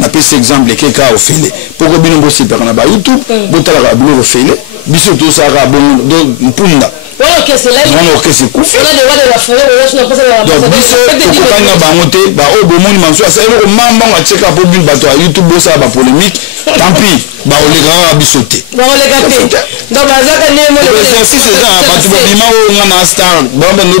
na pese exemple keka au fele pour que bino bo se perdre na ba YouTube botala ba bino fele biso to ça ra bon do mpunda voilà que c'est là on orchestre couffé on a des droits de la forêt on a pas la donc biso ko kanga ba ngote ba o bo moni manso ça ko mamba nga cheka po bil bato à YouTube bo ça ba polémique tant pis ba o le grand bisoté ba o le gâté donc bazaka nemo le si c'est ça bato ba bima o nga na star ba no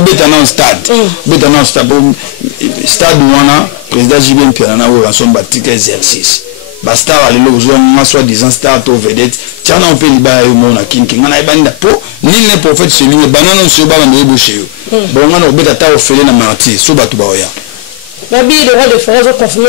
beta na stade stade wana président Jibin Piana na o ransom batika exercice ba star alelo uzwa nga soit disant star to vedette tiana on peut liba yo mona kinki ngana ibanda po nil ne prophète celui banana so ba ndo eboshe yo bon ngana obeta ta ofele na martyr so batu ba oya babi le roi de France confirmé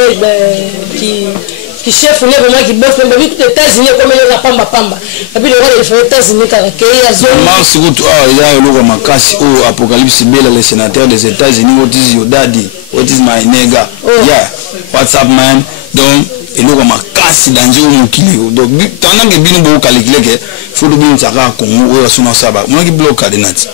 qui chef ne vraiment qui bosse même depuis les États-Unis comme les pamba babi le roi de États-Unis car que ya zone Mars gout ya lo makasi o apocalypse bela le sénateur des États-Unis what is your daddy what is my nigga yeah what's up man donc eloko makasi danger mokili donc tandis que bino bo calculer que faut le bien saka Congo o sona saba moi qui bloque cadenat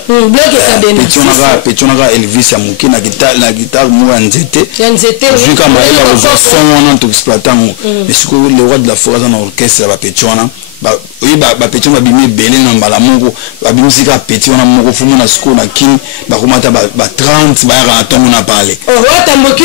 petionaka Elvis ya moki na guitare mo nzete jusqu'à maela aux sons on to exploitant mais ce que le roi de la forêt dans orchestre ba petiona ba petiona bimi belé na mbala moko ba bimusika petiona moko fumu na siko na kin ba komata ba 30 ba ya tongo na parler roi moki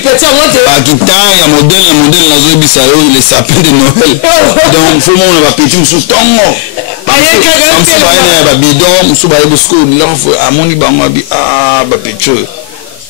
petiona ba guitare ya modèle na zo bisa yo les sapins de Noël donc fumu na ba petiona sous tongo ba bidon musu ba yebsko l'enfant amoni bango bi ba petiona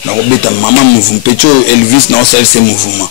na obeta maman mouvement petio Elvis na osel ce mouvement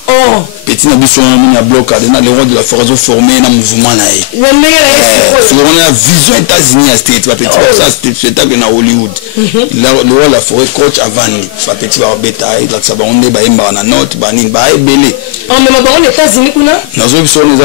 petit na biso na bloc na le roi de la forêt formé na mouvement na e on a vision États-Unis à state petit ça spectacle na Hollywood le roi de la forêt coach avandi ba petit ba beta et là ça ba on ba imba na note ba ni ba ebele mais ba on États-Unis kuna na zo biso on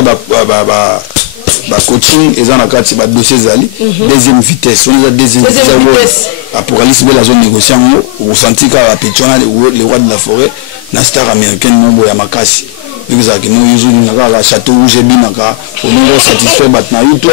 ba coaching et na kati ba dossier zali deuxième vitesse on a deuxième vitesse apocalypse bela zone négociant au senti ka la petiona le roi de la forêt na star américaine nombo ya makasi exact no yuzu na ka château rouge binaka pour nous satisfaire batna yuto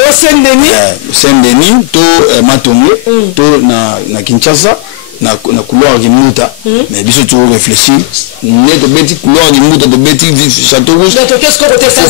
Saint-Denis to Matonge to na Kinshasa na couloir qui muta mais biso tu réfléchir ne de beti couloir qui muta de beti château rouge donc qu'est-ce qu'on peut faire ça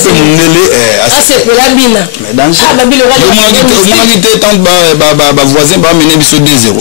c'est pour la bina mais dans ça on a dit tant ba voisin ba mener biso 2-0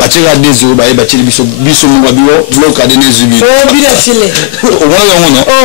ba tira 2-0 ba tira biso mo biwo bloc à donner zubi bila filé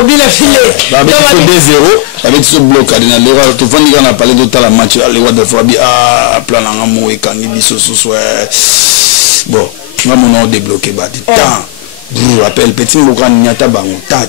bila filé ba biso 2-0 avec ce bloc à donner le roi to vandi kana parler de la match le roi de Fabi plan nga mo e kangi biso so bon moi mon nom débloqué ba du temps je rappelle petit mokan nyata bango tat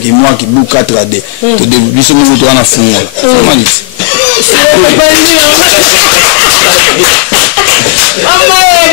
qui moi qui bou 4D to de biso mo to na fungo comment dit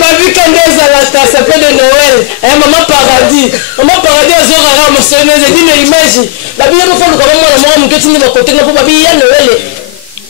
babi kandeza la sapin de Noël maman paradis azora mo sene je dis l'image babi mo fo ko mo mo ketini ba côté ko babi ya Noël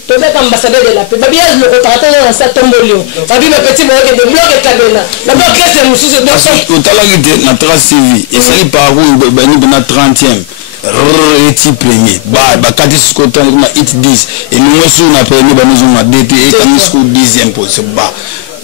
to be ambassadeur de la paix babi ya le contrat na sa tombolio babi me petit mo ke de bloc kadena la bloc c'est mususu donc to la guide na trace CV et ça par où ba ni na 30e reti premier ba kati skotan na it 10 et nous sommes na premier ba nous na DT et kami sko 10e position ba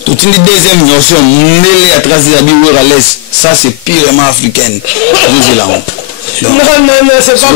tout une deuxième version mêlée à trace de la Bible Wales ça c'est purement africaine nous là non c'est pas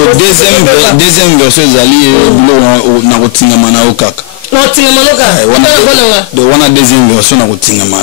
deuxième version zali na rotinga mana okaka Non, on a deuxième version à Tingama.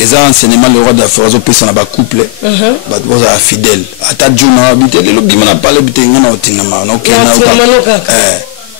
Et ça, enseignement, le roi d'Afrique, on a un couple, on a fidèle. À ta journée, habité, le lobby, on a parlé de Tingama.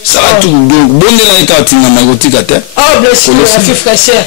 Ça va tout. Bon, on a Tingama, on a Tingate. Oh, blessé, la fille fraîcheur.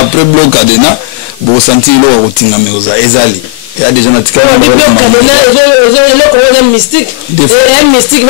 Après, bloc à Dena, bon, sentir l'eau au Tingama, Ezali. Il y a des gens qui ont un mystique. Un mystique, il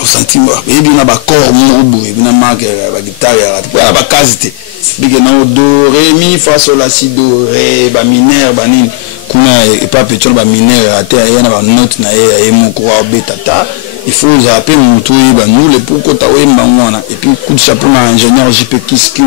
au sentiment et bien na ba corps mubu et bien marque ba guitare ya ba qualité bige na do ré mi fa sol la si do ré ba mineur ba nini kuna et pas petit ba mineur à terre na ba note na e mo ko betata il faut zapper mutu ba nous le pour kota we mbangwana et puis coup de chapeau na ingénieur JP Kiski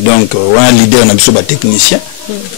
donc un leader na biso ba technicien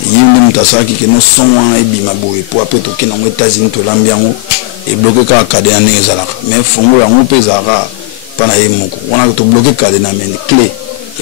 yindi mutasaki ke no son et bima boy pour après to kina aux États-Unis to lambiango et bloqué ka cadena nezalaka mais fongo yango pezara pana yemoko on a to bloqué cadena mais clé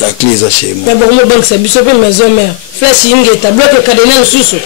la clé za chez moi mais bon banque c'est biso pe maison mère flash ingeta bloqué cadena nsusu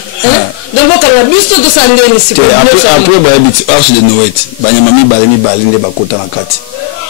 donc boka la biso to sandeni si après ba habit arche de Noël banyama mi balinde bakota na kati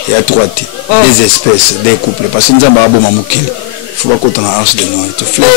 ya 3T des espèces des couples parce que nzamba abo mamukile faut pas kota na arche de Noël to flash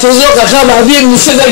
toujours quand ma vie me fait la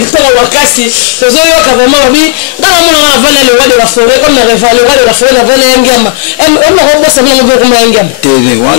casse toujours quand vraiment ma vie dans le monde on va le roi de la forêt comme le roi de la forêt la vallée Ngama on me repasse bien comme Ngama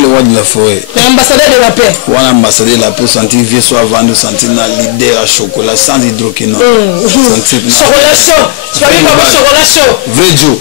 le roi de la forêt l'ambassadeur de la paix l'ambassadeur de la paix sentir vieux soit vendre sentir na leader à chocolat sans hydroquinone sentir chocolat chaud tu vas pas chocolat chaud vrai Joe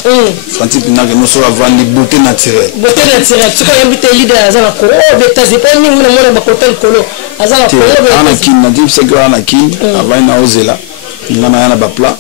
sentir na que nous soit vendre beauté naturelle tu peux inviter leader à la Congo États-Unis pas ni monde ba côté colo azala Congo anakin na dit c'est que anakin avant na ozela ngana yana ba plat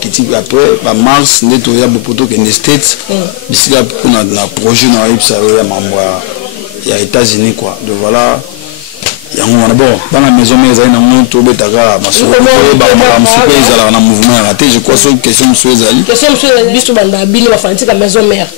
kiti après ba mars neto ya bopoto que les States bisika kuna na projet na ipsa ya mambo ya États-Unis quoi de voilà yango wana bon dans la maison mais na monto betaka masoko ba masoko ezala na mouvement raté je crois sur question muswezali biso banda bino ba fantika maison mère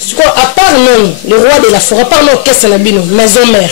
c'est quoi à part non le roi de la forêt par non qu'est-ce la bino maison mère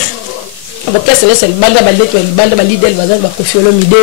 aboka c'est le banda balete le banda balidel bazal ba kofiolo mide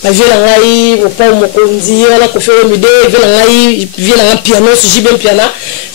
ba vela ngai au pa mokonzi ala kofiolo mide vela ngai vela ngai piano si jibe piano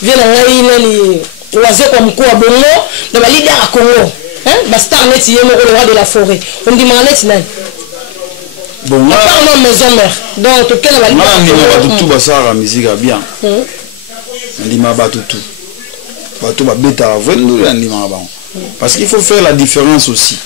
vela ngai nani oazo kwa mkuu wa bongo na balide a Congo ba star net yemo le roi de la forêt on dit manet nani bon là parlons maison mère donc to kena balide ba tout ba sara musique bien on ma ba tout ba to ba beta vendo on dit ma ba parce qu'il faut faire la différence aussi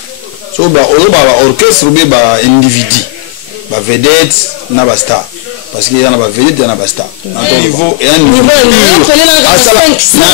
so ba orchestre ba individu ba vedette na ba star parce qu'il y a ba vedette na ba star à niveau et un niveau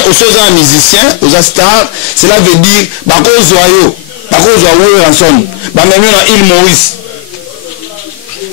aux choses un musicien aux stars cela veut dire ba ko zoyo ranson ba même na île Maurice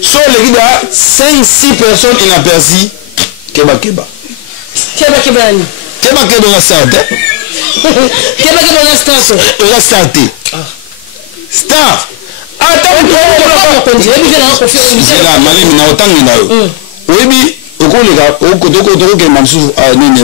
so les gars 5-6 personnes inaperçues keba na sarte la star attends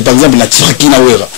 par exemple la Turquie na wera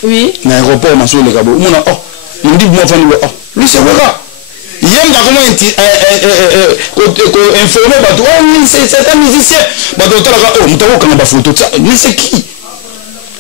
na aéroport maso le gabo mona on dit moi fani lui c'est wera yem da comment informer bato c'est un musicien bato tala mutako kana ba photo ça ni c'est qui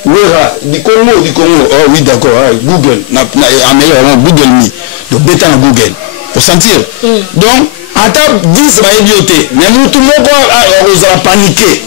wera du Congo oh oui d'accord Google na améliore Google mi donc bêta na Google pour sentir donc attends 10 ba idioté mais tout le monde va paniquer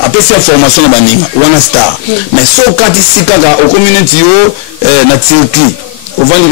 après cette information na baninga wana star mais so quand ici kaka au community yo na Turquie au vendre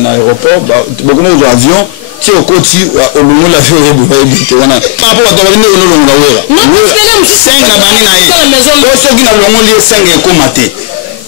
na aéroport beaucoup de avions si au côté au moment la vie est wana papa wa tobali no longa wera non cinq na bani na ye so qui na longo li 5 e ko maté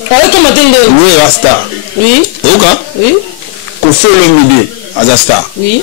ko maté ndé oui rasta oui oka oui ko felo midi azasta oui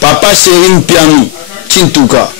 papa Chérin Piano Chintuka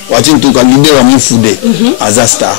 leader wa Mufude azasta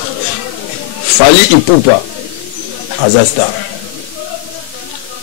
Fali Ipupa azasta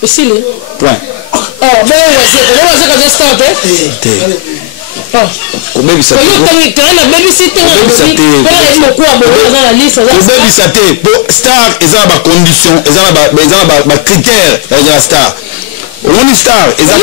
aussi le point ben ouais c'est azasta kobebisa te po star eza na bacondition eza na bacritère ya star omoni star eza te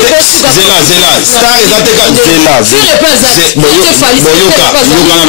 zela star eza te ka zela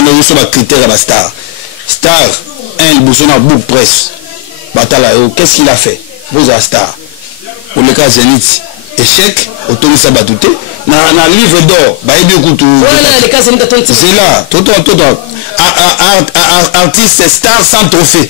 boyoka bacritère ya bastar star un liboso na book presse batala yo qu'est-ce qu'il a fait vous a star oleka Zénith échec otongisa bato te na livre d'or bayebi okutu zela toto artiste star sans trophée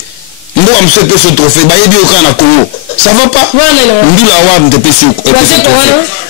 mboka mosu epesi trophée bayebi okaa na Congo ça va pas ndula award ntepesi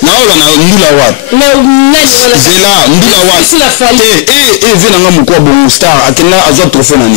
naola na ndula award zela ndula award te vie nanga mokwa bongo star akenda azwa trophée na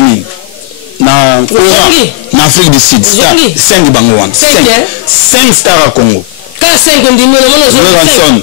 nini na Afrique du Sud star 5 bango wana 5 star à Congo Ranson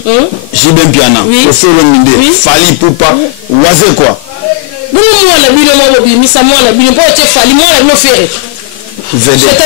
Jibem Piana Ofero Minde Fali Poupa Waze quoi vedette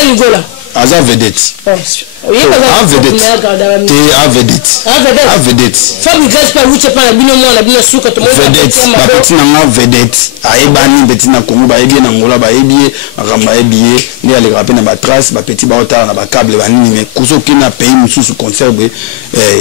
aza vedette bapeti nanga vedette ayebani beti na Congo bayebi na ngola bayebi makamba yebiye nde alekaka mpe na batrace bapeti baotala na bacable banini me kusoki na pays mosusu conserve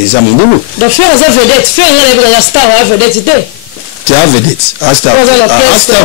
eza mobulu te a vedette Astar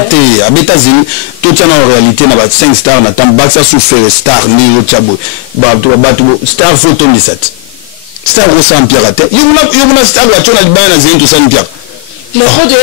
te abeta zini totia na réalité na ba 5 stars na tam baksa souffrir star ni yochabo bato star photo ni set star ko sans pierre te yuna star wa tona libana na zini to sans pierre mais faut de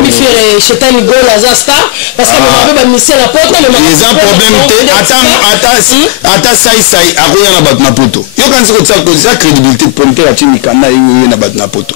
lui faire chetani goal as star parce que on va misser la porte mais les problème te ata sai akoya na bato na poto yo kanzi ko tsa crédibilité ponte la chini kana yo na bato na poto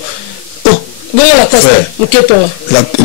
la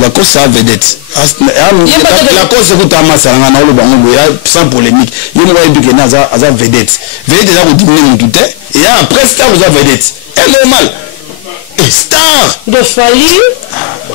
cause ça vedette la cause c'est que ta masse na na oloba ngo ya sans polémique yimo wa éduquer na za vedette déjà ko diminuer mon tout et après star vous vedette est normal star de Fali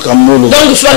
donc je suis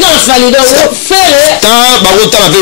dans Fali donc faire ta ba ko ta la pe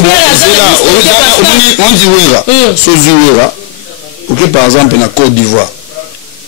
on dit wera so zuwera OK par exemple na Côte d'Ivoire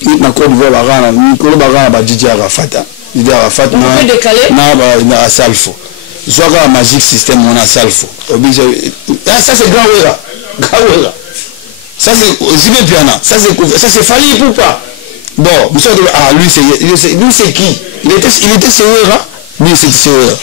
bagana Nicolas bagana ba DJ Arafat Didier Arafat na Salfo Zoga Magic System on a Salfo ça c'est grand wera ça c'est Zibé Piana ça c'est Fali Poupa bon monsieur lui c'est qui il était chez wera lui c'est wera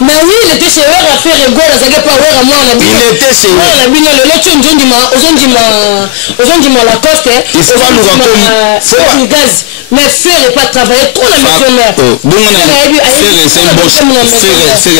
mais oui il était chez wera à faire goal ça que pas wera moi on a dit il était chez wera on a dit le ozondima la coste il faut pas nous raconter gaz mais faire pas travailler trop la maison mère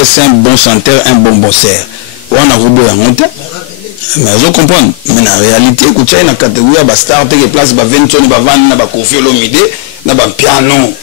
c'est un bon chanteur un bon bosseur on a roubé la monte mais je comprends mais en réalité écoute il y a une catégorie ba star te place ba 20 tonnes ba vendre na ba Koffi Olomide na ba piano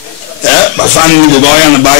ba vendre ba yana ba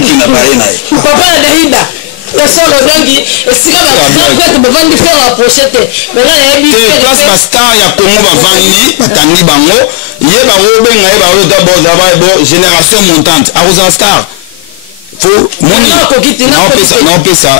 puis na ba yana papa na Daïda le solo dangi et si va ba vendre faire la pochette mais là il y a place ba star ya Congo ba vendre batani bango yeba obenga yeba o d'abord génération montante a star faut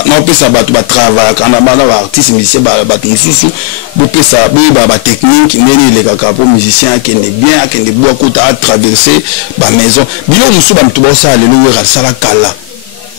non pesa bato ba travail kana bana ba artiste musicien ba bato mususu bo pesa ba technique ndeni le kaka po musicien qui est bien qui est beaucoup à traverser ba maison bilo musu ba mtu ba ça le wera sala kala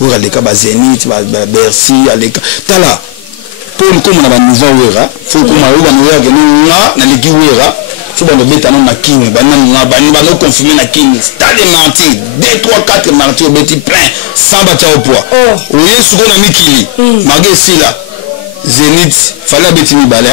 wera le ka ba Zénith ba Bercy aleka tala pour comme na ba niveau wera faut comme ba wera que na leki wera faut ba beta non na king ba no confirmer na king stade martyr 2 3 4 martyr beti plein sans battre au poids oye suko na mikili magé sila Zénith fallait beti mi balé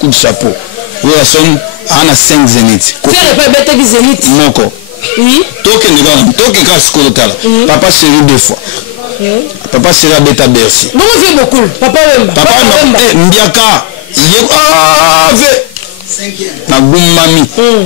coup de chapeau wera son ana 5 Zénith faire pas beta ki Zénith moko oui toke ka skolo tala papa chéri 2 fois papa chéri beta Bercy bon fait beaucoup papa Wemba Mbiaka ve na gummami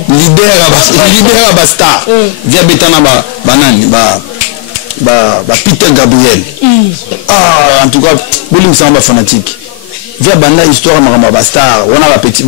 leader ba star via betana ba banani ba Peter Gabriel en tout cas bolim samba fanatique via banda histoire makamba ba star on a petit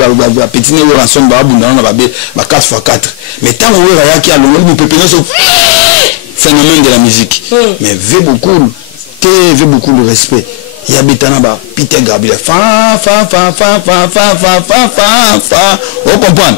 ne ransom ba bunda na ba 4x4 mais tant on va yaki alongo ni pepeno so phénomène de la musique mais veut beaucoup de respect il y a betana ba Peter Gabriel fa on comprend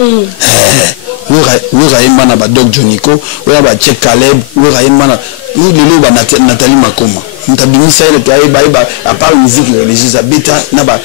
wera yemana ba Doc Jonico wera ba Cheikh Caleb wera yemana lelo ba Nathalie Makoma mutabimisa ile to ayeba à part musique religieuse beta na ba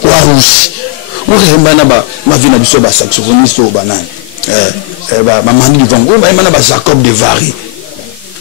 quoi rouge wera yemana ba mavina biso ba saxophoniste o banane ba Mandi Vango wera yemana ba Jacob de Vary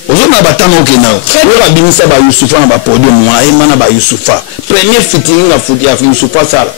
ozona batano kena wera bimisa ba Youssoufa na ba podium mwana yemana ba Youssoufa premier fitting na foot ya Youssoufa sala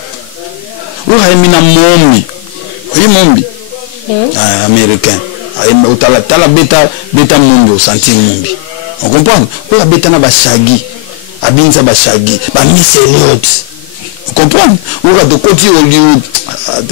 wera yemina mombi américain tala beta mombi au sentir mombi on comprend pour beta na ba shagi abinza ba shagi ba Miss Elliot on comprend ou de côté Hollywood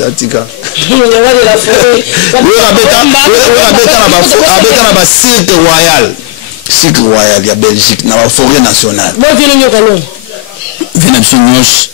atika beta na ba Cirque Royal ya Belgique na ba forêt nationale bon vina bisonyos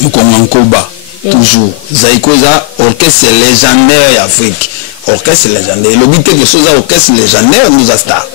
mukongankoba toujours zaikoza orchestre légendaire d'Afrique orchestre légendaire le but que chose orchestre légendaire nous a star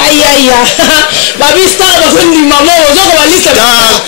aïe babi star de du maman on va liste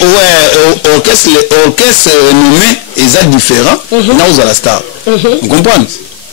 ouais orchestre nommé est différent nous a la star vous comprenez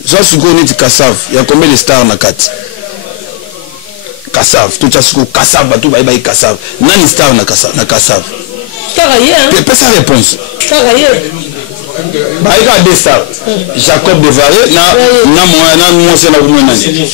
ça ce qu'on dit Kassav il y a combien de stars na kati Kassav tout ça ce que Kassav tout ba Kassav nani star na Kassav Caraïe hein pas sa réponse Caraïe Baïka deux stars Jacob de Vary na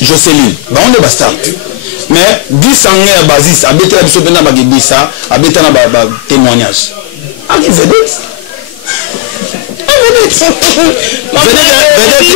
Jocelyne ba on est ba star mais 10 ans basis abeta biso bena ba gibisa abeta na ba témoignage aki vedette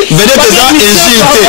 déjà insulté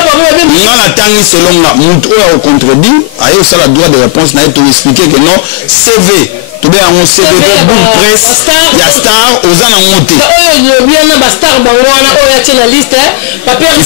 ngana tangi selon la mutu o contredit ayo ça la droit de réponse na to expliquer que non CV to be en CV de presse ya star ozana ngote oyo bien na ba star ba wana oyo ya liste papier il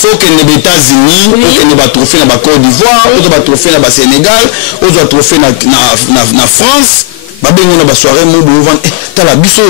faut que les États-Unis faut que les trophées na ba Côte d'Ivoire ou ba trophée na ba Sénégal ou ba trophée na France babengo na ba soirée mo bovan tala biso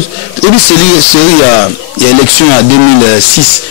obi série ya élection en 2006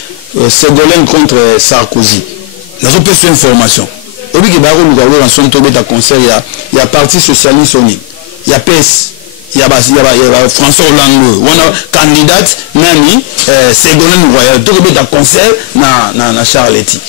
Ségolène contre Sarkozy nazo pesa information obi ke baro luka en son tobe ta concert ya parti socialiste oni ya PS ya François Hollande wana candidate nani Ségolène Royal to be ta concert na Charletti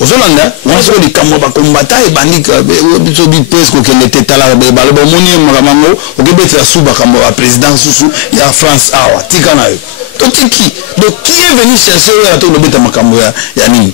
ozolanda wanso di kamwa ba kombata e bandika biso bi presque que l'été tala ba le moni mamango okebeta suba kamwa président susu ya France awa tikana yo to tiki donc qui est venu chercher ya to beta makambo ya nini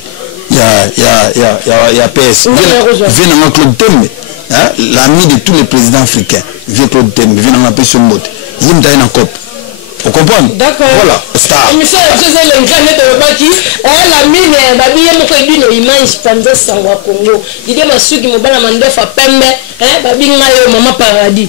ya PS vient dans Claude Tembe hein l'ami de tous les présidents africains vient Claude Tembe vient dans Pesson Mbote yimta ina cop vous comprenez d'accord voilà star monsieur c'est le grand de baki la mine babi yemo ko bino image panza sangwa Congo dide masuki mobala mandefa pembe babi ngayo mama paradis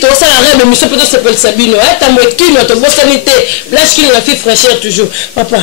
to ça la rêve monsieur peut s'appelle Sabino tamwekino to bosanité place qui la fille fraîcheur toujours papa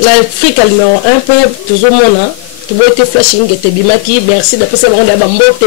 l'Afrique elle numéro 1 peu toujours mona tu vois te flashing et te bimaki merci d'après ça on a bambote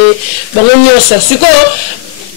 bango nyosa siko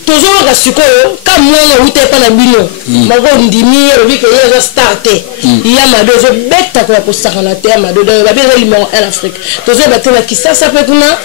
toujours la siko comme moi on était pas na bino mago ndimi obi que ya starter il y a ma deux bête quoi pour ça na terre ma deux ba bien numéro 1 l'Afrique toujours ba tena kisa ça peut kuna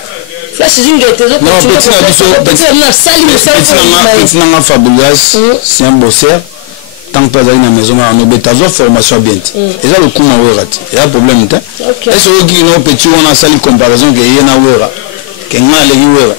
flashing et te non petit na fabulous c'est un bosseur tant que pas dans la maison on a besoin formation bien et ça le coup na wera il y a problème ta est-ce que qui no petit on a sali comparaison que y na wera que ngana le wera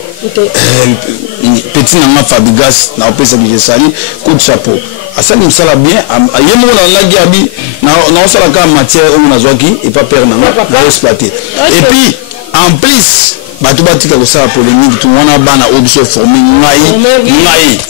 petit na fabrigas na opesa que sali coup de chapeau asali msala bien yemo na ngabi na sala ka matière on a zoki et pas perdre na exploiter et puis en plus batu batika ko sala polémique tout on a bana obiso formé ngai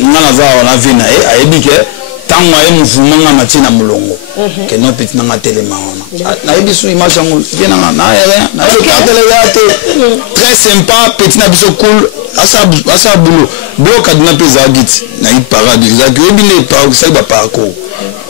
ngana za on a vu na ayebi que tango aye mouvement nga matina mulongo que non petit na telema wana na ebisu image ngo bien na rien na le cartel très sympa petit na biso cool asa boulot bloc aduna pesa git na i parade exact ebine par ça ba parcours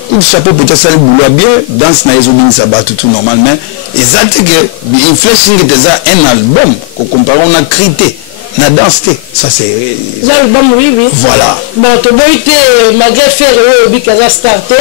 coup chapeau peut ça boulot bien danse na ezobini ça ba tout normalement exact que il flashing était un album qu'on compare on a crité na danse ça c'est l'album oui voilà bon to boité malgré faire bikaza starter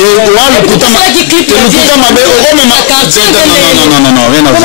Non, rien à voir.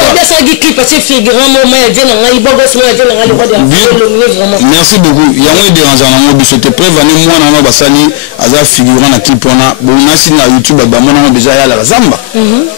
Merci beaucoup. Il y a un dérangeant dans mon bus. C'était prévenu moi dans ma basali. Aza figurant na clip on a. Bon, on a signé na YouTube. Bah moi on a déjà à la Zamba.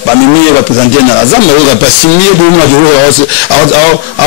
Bah mimi va présenter na la Zamba. On va pas signer. Bon, moi je vais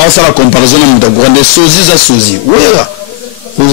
ça la comparaison na muta grande sozi za sozi. Wera.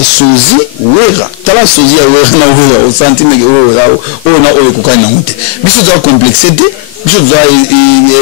Sozi wera. Tala sozi ya wera na wera. O sentime que wera. O na o ekukana na mute. Biso za complexité. Biso za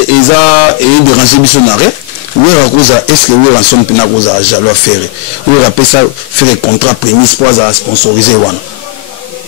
eza et déranger biso na rien. Wera koza est-ce que wera son pena koza jaloux faire. Wera pesa faire contrat prémisse pour za sponsoriser wana.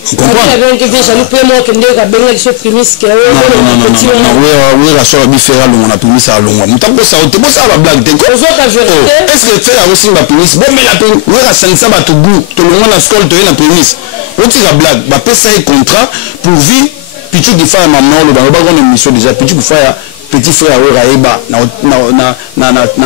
Vous comprenez? Non, wera so bi faire lo na prémisse à longa. Mutango ça ote bosa ba blague de ko. Est-ce que faire aussi ba prémisse? Bon mais la prémisse wera sensa ba to bu to longa na scole to na prémisse. Oti la blague ba pesa un contrat pour vie pichu qui fait maman le ba ko na mission déjà pichu qui fait petit frère Raïba na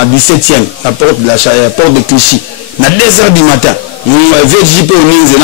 17e la porte de la porte de Clichy na 2h du matin VJP Oninze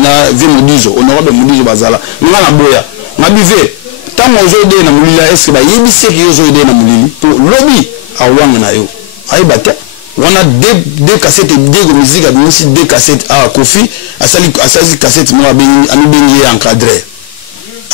na Vemodizo honorable Modizo bazala na boya na bive tant aujourd'hui na mulila est-ce que ba yebise ki aujourd'hui na mulili pour lobby awanga na yo Raïba te on a deux cassettes de musique avec aussi deux cassettes à Kofi asali cassette moi ami bengi encadré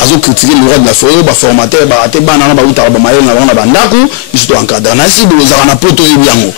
azo critiquer le roi de la forêt ba formateur ba te bana ba uta ba mayo na ba ndaku biso encadré na si boza na poto ebiango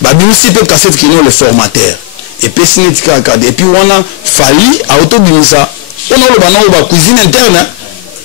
ba bimisi pe cassette qui non le formateur et puis cinétique encadré et puis on a fallu autobimisa on a le bana ba cuisine interne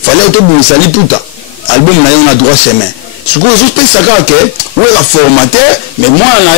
fallait autobimisa liputa album na yo na droit chemin ce que je pense ça que ouais la formateur mais moi là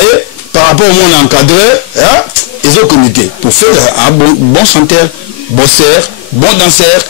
par rapport au monde encadré hein ils ont comité pour faire un bon chanteur bosseur bon danseur.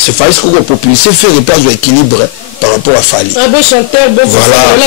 C'est Fali ce qu'on peut propulser, faire des places d'équilibre par rapport à Fali. Un bon chanteur, bon voilà.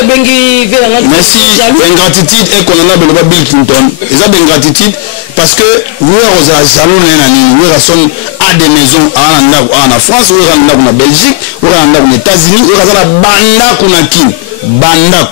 Merci. Ingratitude et qu'on en a besoin Bill Clinton. Ils ont ingratitude parce que nous avons jalou nous avons à des maisons en France, nous avons en Belgique, nous avons aux États-Unis, nous avons banda kunakin, banda.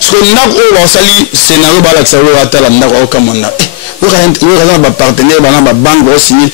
Ce que nous avons sali scénario balak ça nous avons la ndako kamona. Nous avons un partenaire, nous avons banque signé.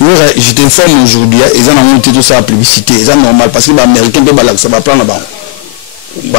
Je t'informe aujourd'hui, ils ont monté tout ça à publicité, c'est normal parce que les Américains ça va prendre là-bas. Ils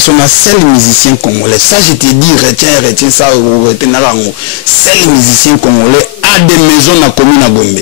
sont les seuls musiciens congolais. Ça, je te dis, retiens ça, seuls musiciens congolais à des maisons dans la commune à Gombe.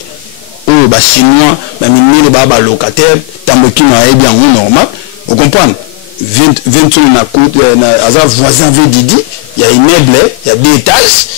Les Chinois, les locataires, les bien normal. Vous comprenez? 20 voisin Didi, il y a un meuble, il y a 2 étages,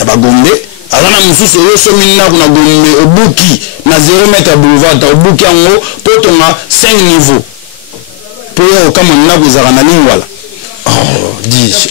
il y a Gombe. Alors na mususu yo so minna kuna Gombe obuki na 0 mètre boulevard ta obuki yango potonga 5 niveaux pour yo kama na kuzara na nini wala dis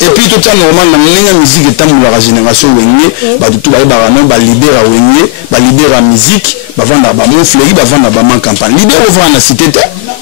et puis tout ça normal na mninga musique tamula la génération wenye ba tout ba barano ba libéra wenye ba libéra musique ba vanda ba mon fleury ba vanda ba man campagne libéra au vanda cité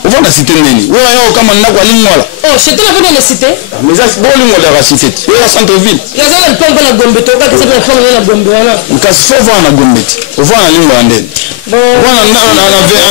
au vanda cité neni ouais yo kama na kwa lingo wala oh c'était la vanda cité mais ça bon lingo de la cité la centre ville la zone pas na Gombe to ka c'est na fond na Gombe wana kasi fo vanda Gombe au vanda lingo ande bon na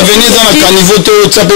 avenir dans la caniveau to tsape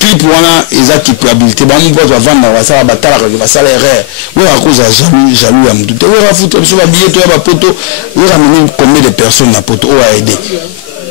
clip wana ezaki probabilité ba mu bozo vanda wa sala batala ka basala erreur we akoza jaloux ya mtu te we rafuta biso ba billet to ya ba poto we rameni combien de personnes na poto o a aidé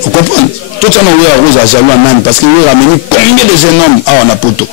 vous comprenez tout ça we akoza jaloux nani parce que we rameni combien de jeunes hommes a na poto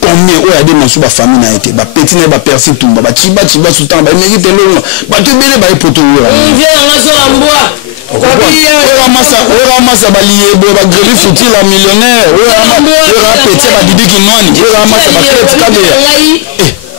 combien o a aidé na su ba famille na été ba petit na ba persi tumba ba chiba sultan ba mérite longa ba to bele ba poto we vient na zo amboa Ramasa balié, ba greli fouti la millionnaire, petit ba Didi Kinwani, ramasa ba crête cadre.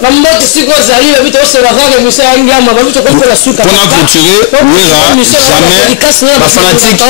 Mambote siko zali la vitu ose la vague monsieur Angama ba vitu kwa la suka. Pour clôturer, jamais ba fanatique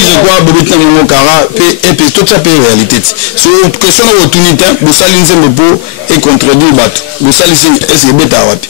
je crois Bobita Mokara et puis tout ça peut réalité. Sur question opportunité, vous salissez nzembo et contredire bato. Vous salissez est-ce que beta wapi?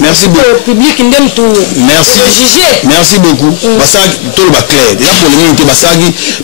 Merci beaucoup. Merci beaucoup. Tout le clair. Déjà pour les minutes,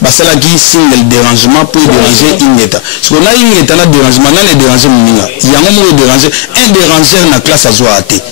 basala qui signe le dérangement pour déranger une état. Ce qu'on a une état de dérangement, on a dérangé Mouninga. Il y a un moment de déranger. Un dérangeur dans la classe à Zoaté.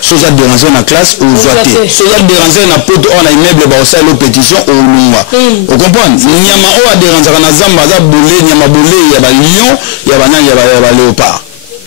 Soja déranger dans la classe ou Zoaté. Soja déranger dans la pote, on a immeuble, on a une pétition au Lunga. Vous comprenez? Nyama o a déranger dans Zamba, Boulé, Nyama Boulé, il y a lion, il y a léopard.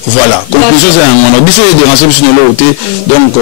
Voilà, conclusion c'est un biso de déranger sur le côté. Donc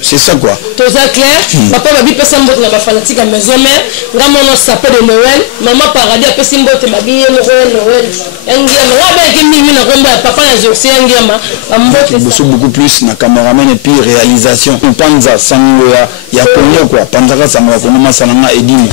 c'est ça quoi. Tout ça clair. Papa babi pesa mbote na ba fanatique à maison mère, ngamo no sapé de Noël, maman paradis pesa mbote babi Noël. Yangia ngabe ke mimi na komba papa na joxé yangia ma mbote. Beaucoup plus na cameraman et puis réalisation. Panza sango ya konyo quoi. Panza ka sango ko mama sananga edini.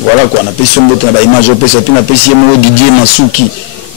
Voilà quoi, na pesa mbote na ba image pesa puis na pesa mo Didier Masuki.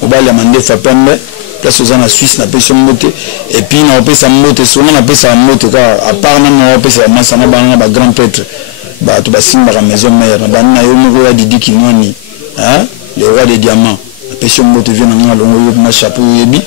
Obali amande fa pembe. Place aux en Suisse na pesa mbote et puis na pesa mbote souvent na pesa mbote ka à part na pesa masa na bana ba grand prêtre ba to ba simba ka maison mère na bana yo mo ya Didi Kinwani hein le roi des diamants na pesa mbote vient na longo yo na chapeau yebi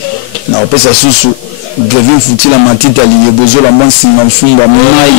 na pesa susu Gavin Futila Matita li bozo la mbansi na mfumba mai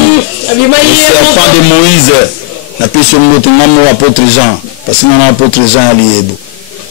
serpent de Moïse na pesa mbote ngamo apôtre Jean parce que na apôtre Jean ali yebo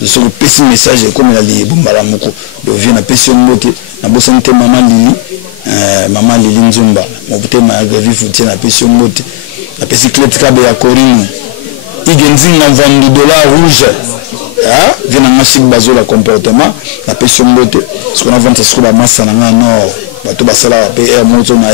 sur le petit message comme il a dit Bombalamuko de vient na pesi mbote na bosante maman Lili Nzumba mo bote ma gavi futi na pesi mbote na pesi clete kabe ya Korino igenzi na $20 rouge ah vient na machik bazo la comportement na pesi mbote ce qu'on a vendu sur la masse na nord bato basala PR moto na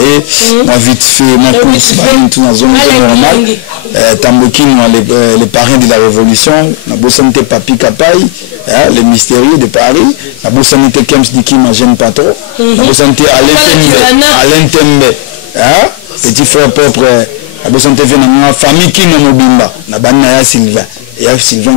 moi vite fait moi course tout dans zone normale Tambokine les parrains de la révolution na bosante Papi Kapai les mystérieux de Paris na bosante Kems Diki ma jeune patron na bosante Alain Tembe petit frère propre na bosante vient na famille Kino Mobimba na bana ya Sylvain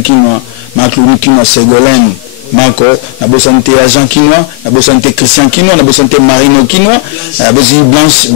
Kino Maclou Kino Ségolène Marco, na bosante agent Kinois, na bosante Christian Kinois, na bosante Marino Kinois, na bosante Blanche,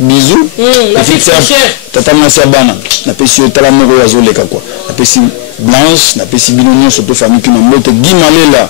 bisous. La fille tata Massia Bana, na pesi otala moko ya zoleka quoi. Na pesi Blanche, na pesi Binonio surtout famille Kinois, mbote Gimalela.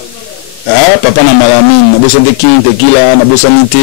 Ah, papa na Malamine, na bosante King Tequila, na bosante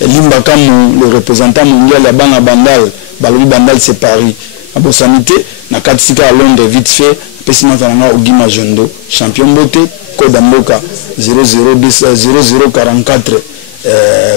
Limba Kamu, le représentant mondial ya Bana Bandal, Balobi Bandal c'est Paris. Na bosante na Katsika à Londres vite fait. Pesima Tananga Ogima Jondo, champion beauté, code Amboka 0044,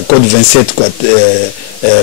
code 27,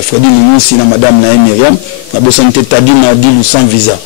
Freddy Limoussi, madame Naïm Myriam, la bossanté Tadina Dilou sans visa,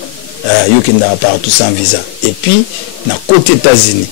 Yokenda partout sans visa. Et puis, na côté États-Unis,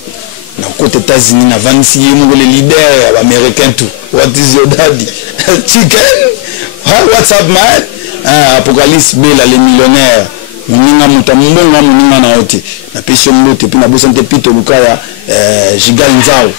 na 26 les leaders américains tout. What is your daddy? Chicken? What's up, man? Apocalypse Bella, les millionnaires. Moninga mutambonga moninga na ote na pesi mbote puis na bosante pito lukaya Gigal Nzao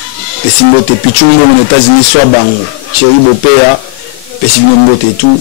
pesi mbote pichungo aux États-Unis soit bango chéri bopea pesi mbote et tout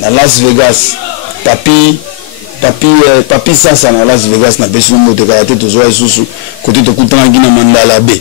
na Las Vegas papi sasa na Las Vegas na pesi mbote karate tozoa susu côté to kutana ngina Mandala Bay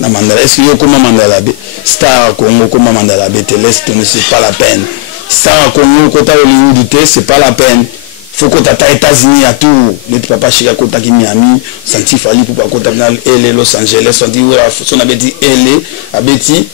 na Mandala est-ce que yo comme Mandala Bay Star Congo comme Mandala Bay te laisse tourner c'est pas la peine Star Congo côté Hollywood c'est pas la peine faut que tata États-Unis à tout les papa chika kota ki Miami santi fali pour pas kota na LA Los Angeles on dit son abeti LA abeti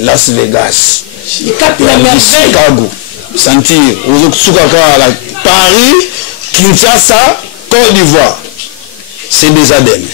Las Vegas Chicago santi ozokusuka ka Paris Kinshasa Côte d'Ivoire c'est des adèmes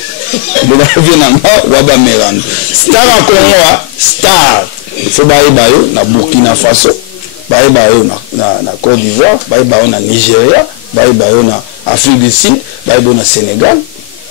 le viennanga waba merando star à Congo star faut bayo na Burkina Faso bayo na Côte d'Ivoire bayo na Nigeria bayo na Afrique du Sud bayo na Sénégal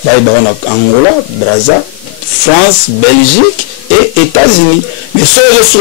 bayo na Angola Brazza France Belgique et États-Unis mais ce sur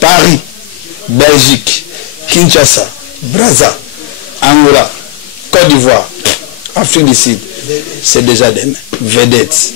Paris Belgique Kinshasa Brazza Angola Côte d'Ivoire Afrique du Sud c'est déjà des vedettes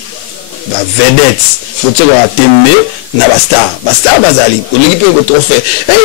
faut dire à Tembe na bastar bazali l'équipe est trophée hey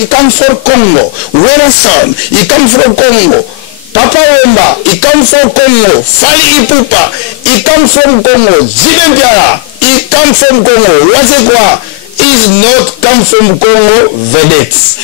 he come from Congo where son he come from Congo Papa Wemba he come from Congo Fali Ipupa he come from Congo Zibempiara he come from Congo what's quoi is not come from Congo vedettes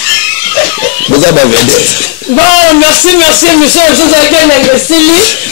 vous avez vedettes bon merci monsieur je vous ai investi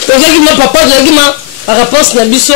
donc papa je dis ma réponse na biso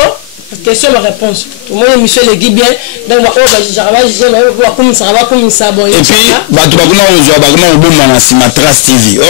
question ma réponse moi monsieur le guide bien donc et puis bato bakuna ozwa bakuna obomba na sima Trace TV on a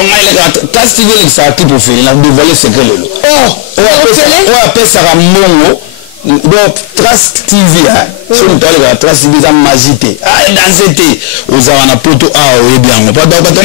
Trace TV ça qui pour faire la dévoiler secret lelo oh apesa ka mbongo donc Trace TV si on parle de Trace TV ça magité dans cette aux ana poto et bien pas donc on a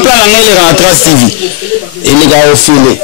plan la Trace TV et les gars au filet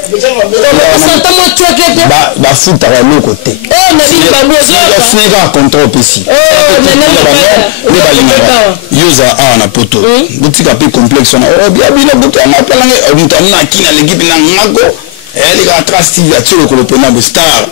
ba foot à l'autre côté on contrôle ici les balinga user ana poto boutique un peu complexe on bien boutique on plan on a qui na l'équipe na ngako elle est Trace TV à tout le pénal star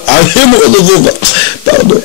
pardon.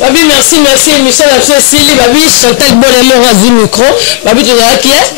Babi merci Michel Cécile Babi Chantal Bolémon à du micro Babi tu vois qui est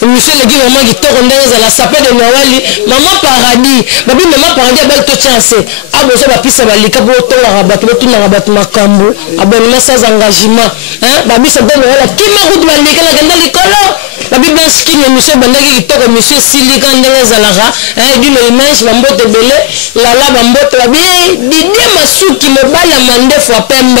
Michel le vraiment qui tourne dans la sapé de Noël maman paradis Babi maman paradis a belle chance a besoin de pisa balika pour tout la rabat tout na rabat makambo abonnement sans engagement hein Babi ça donne la qui m'a route balika la ganda likolo Babi blanche qui monsieur bandaki qui tourne monsieur Silika ndenge zalara hein d'une image bambote belé la bambote Babi Didier Masuki me bala mande fois pembe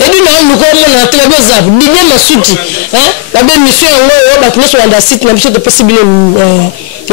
et d'une nous comme on a très beau zap Didier Masuki hein Babi monsieur on va battre sur la site na de possible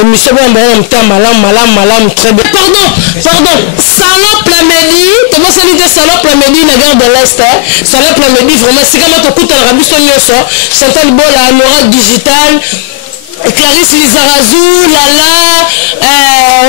monsieur malam très bien pardon salon Plamedi comment ça dit salon Plamedi la gare de l'Est salon Plamedi vraiment c'est comme tu coûtes la rabisso nyoso Chantal Bola Nora Digital Clarisse Lizarazu, Lala,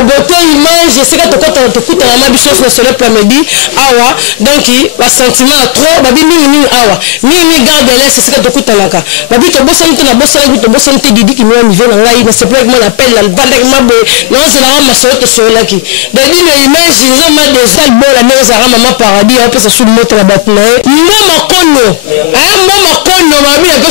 Beauté Image, je sais que tu coûtes la mabichose sur le soleil Plamedi, awa, donc il va sentiment à trop, babi mini awa, mini garde l'Est, c'est que tu coûtes la cas. Babi tu bosses tu na bosses tu bosses tu Didi qui nous niveau là, il ne sait pas comment on appelle la banque mabé, non c'est la ma soeur sur là qui. Dadi l'image, ils ont mal des albums la mère Zara maman paradis, on peut se sous le moto la battre. Maman kono, maman kono, babi un peu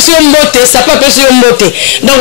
sur un moté, ça pas peu sur un moté. Donc on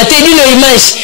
t'es dit l'image.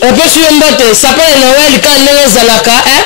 Un peu sur un botte, ça s'appelle Noël quand les Zalaka, hein?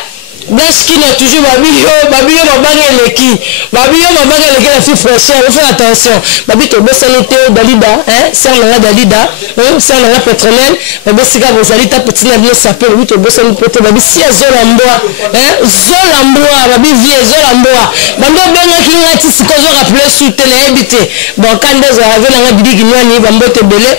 Blanche qui n'a toujours babi yo ma bague les qui. Babi yo ma bague les qui la fille fraîcheur, on fait attention. Babi to bossa l'été Dalida, hein? C'est la Dalida, hein? C'est la pétrolière. Babi si ka vous allez ta petite la bien sapé, babi to bossa l'été babi si Zolamboa, hein? Zolamboa, babi vie Zolamboa. Bando benga ki ngati sikozo rappeler sur télé habité. Bon quand des avec la Didi qui ni bambo te belé,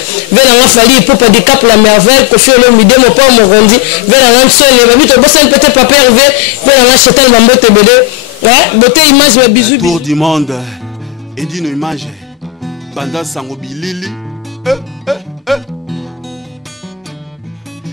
vers la fali pour pas de cap la merveille, ko fait le midi mon pas mon rondi, vers la seul babi to bossa petit papier Tour du monde et d'une image Banda Sango Bilili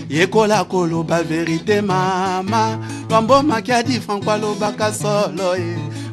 Yekola kolo ba vérité mama Bambo makiadi Franco Lobaka solo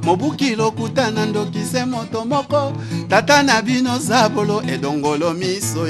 Mobuki lokuta nandoki se moto moko Tata nabino zabolo et dongolo miso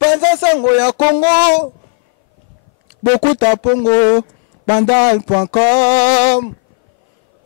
Banza Sango ya Congo beaucoup tapongo bandal.com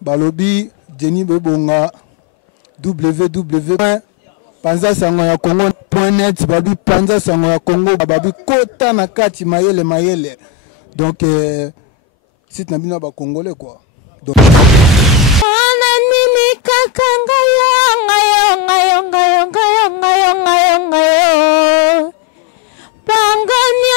balobi Jenny Bebonga www.panzasangoyakongo.net babi Panza Sango ya Congo babi kota na kati mayele donc site na bino ba congolais quoi donc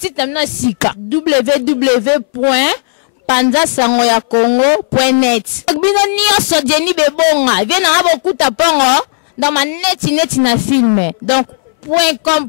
site na sika www.panzasangoyakongo.net bino nyonso Jenny Bebonga vient na bokuta pongo dans ma net na film donc .com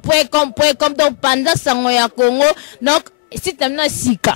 donc Panza Sango ya Congo donc site na sika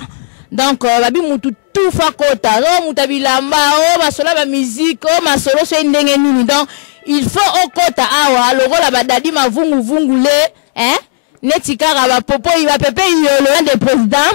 donc babi mutu tout fa kota mutu bilamba masolo ba musique masolo so ndenge nini donc il faut okota awa lokola badadi mavungu le hein netikara ba popo il va pepe le président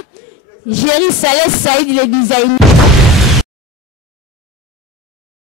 Jerry Saleh Saïd le designer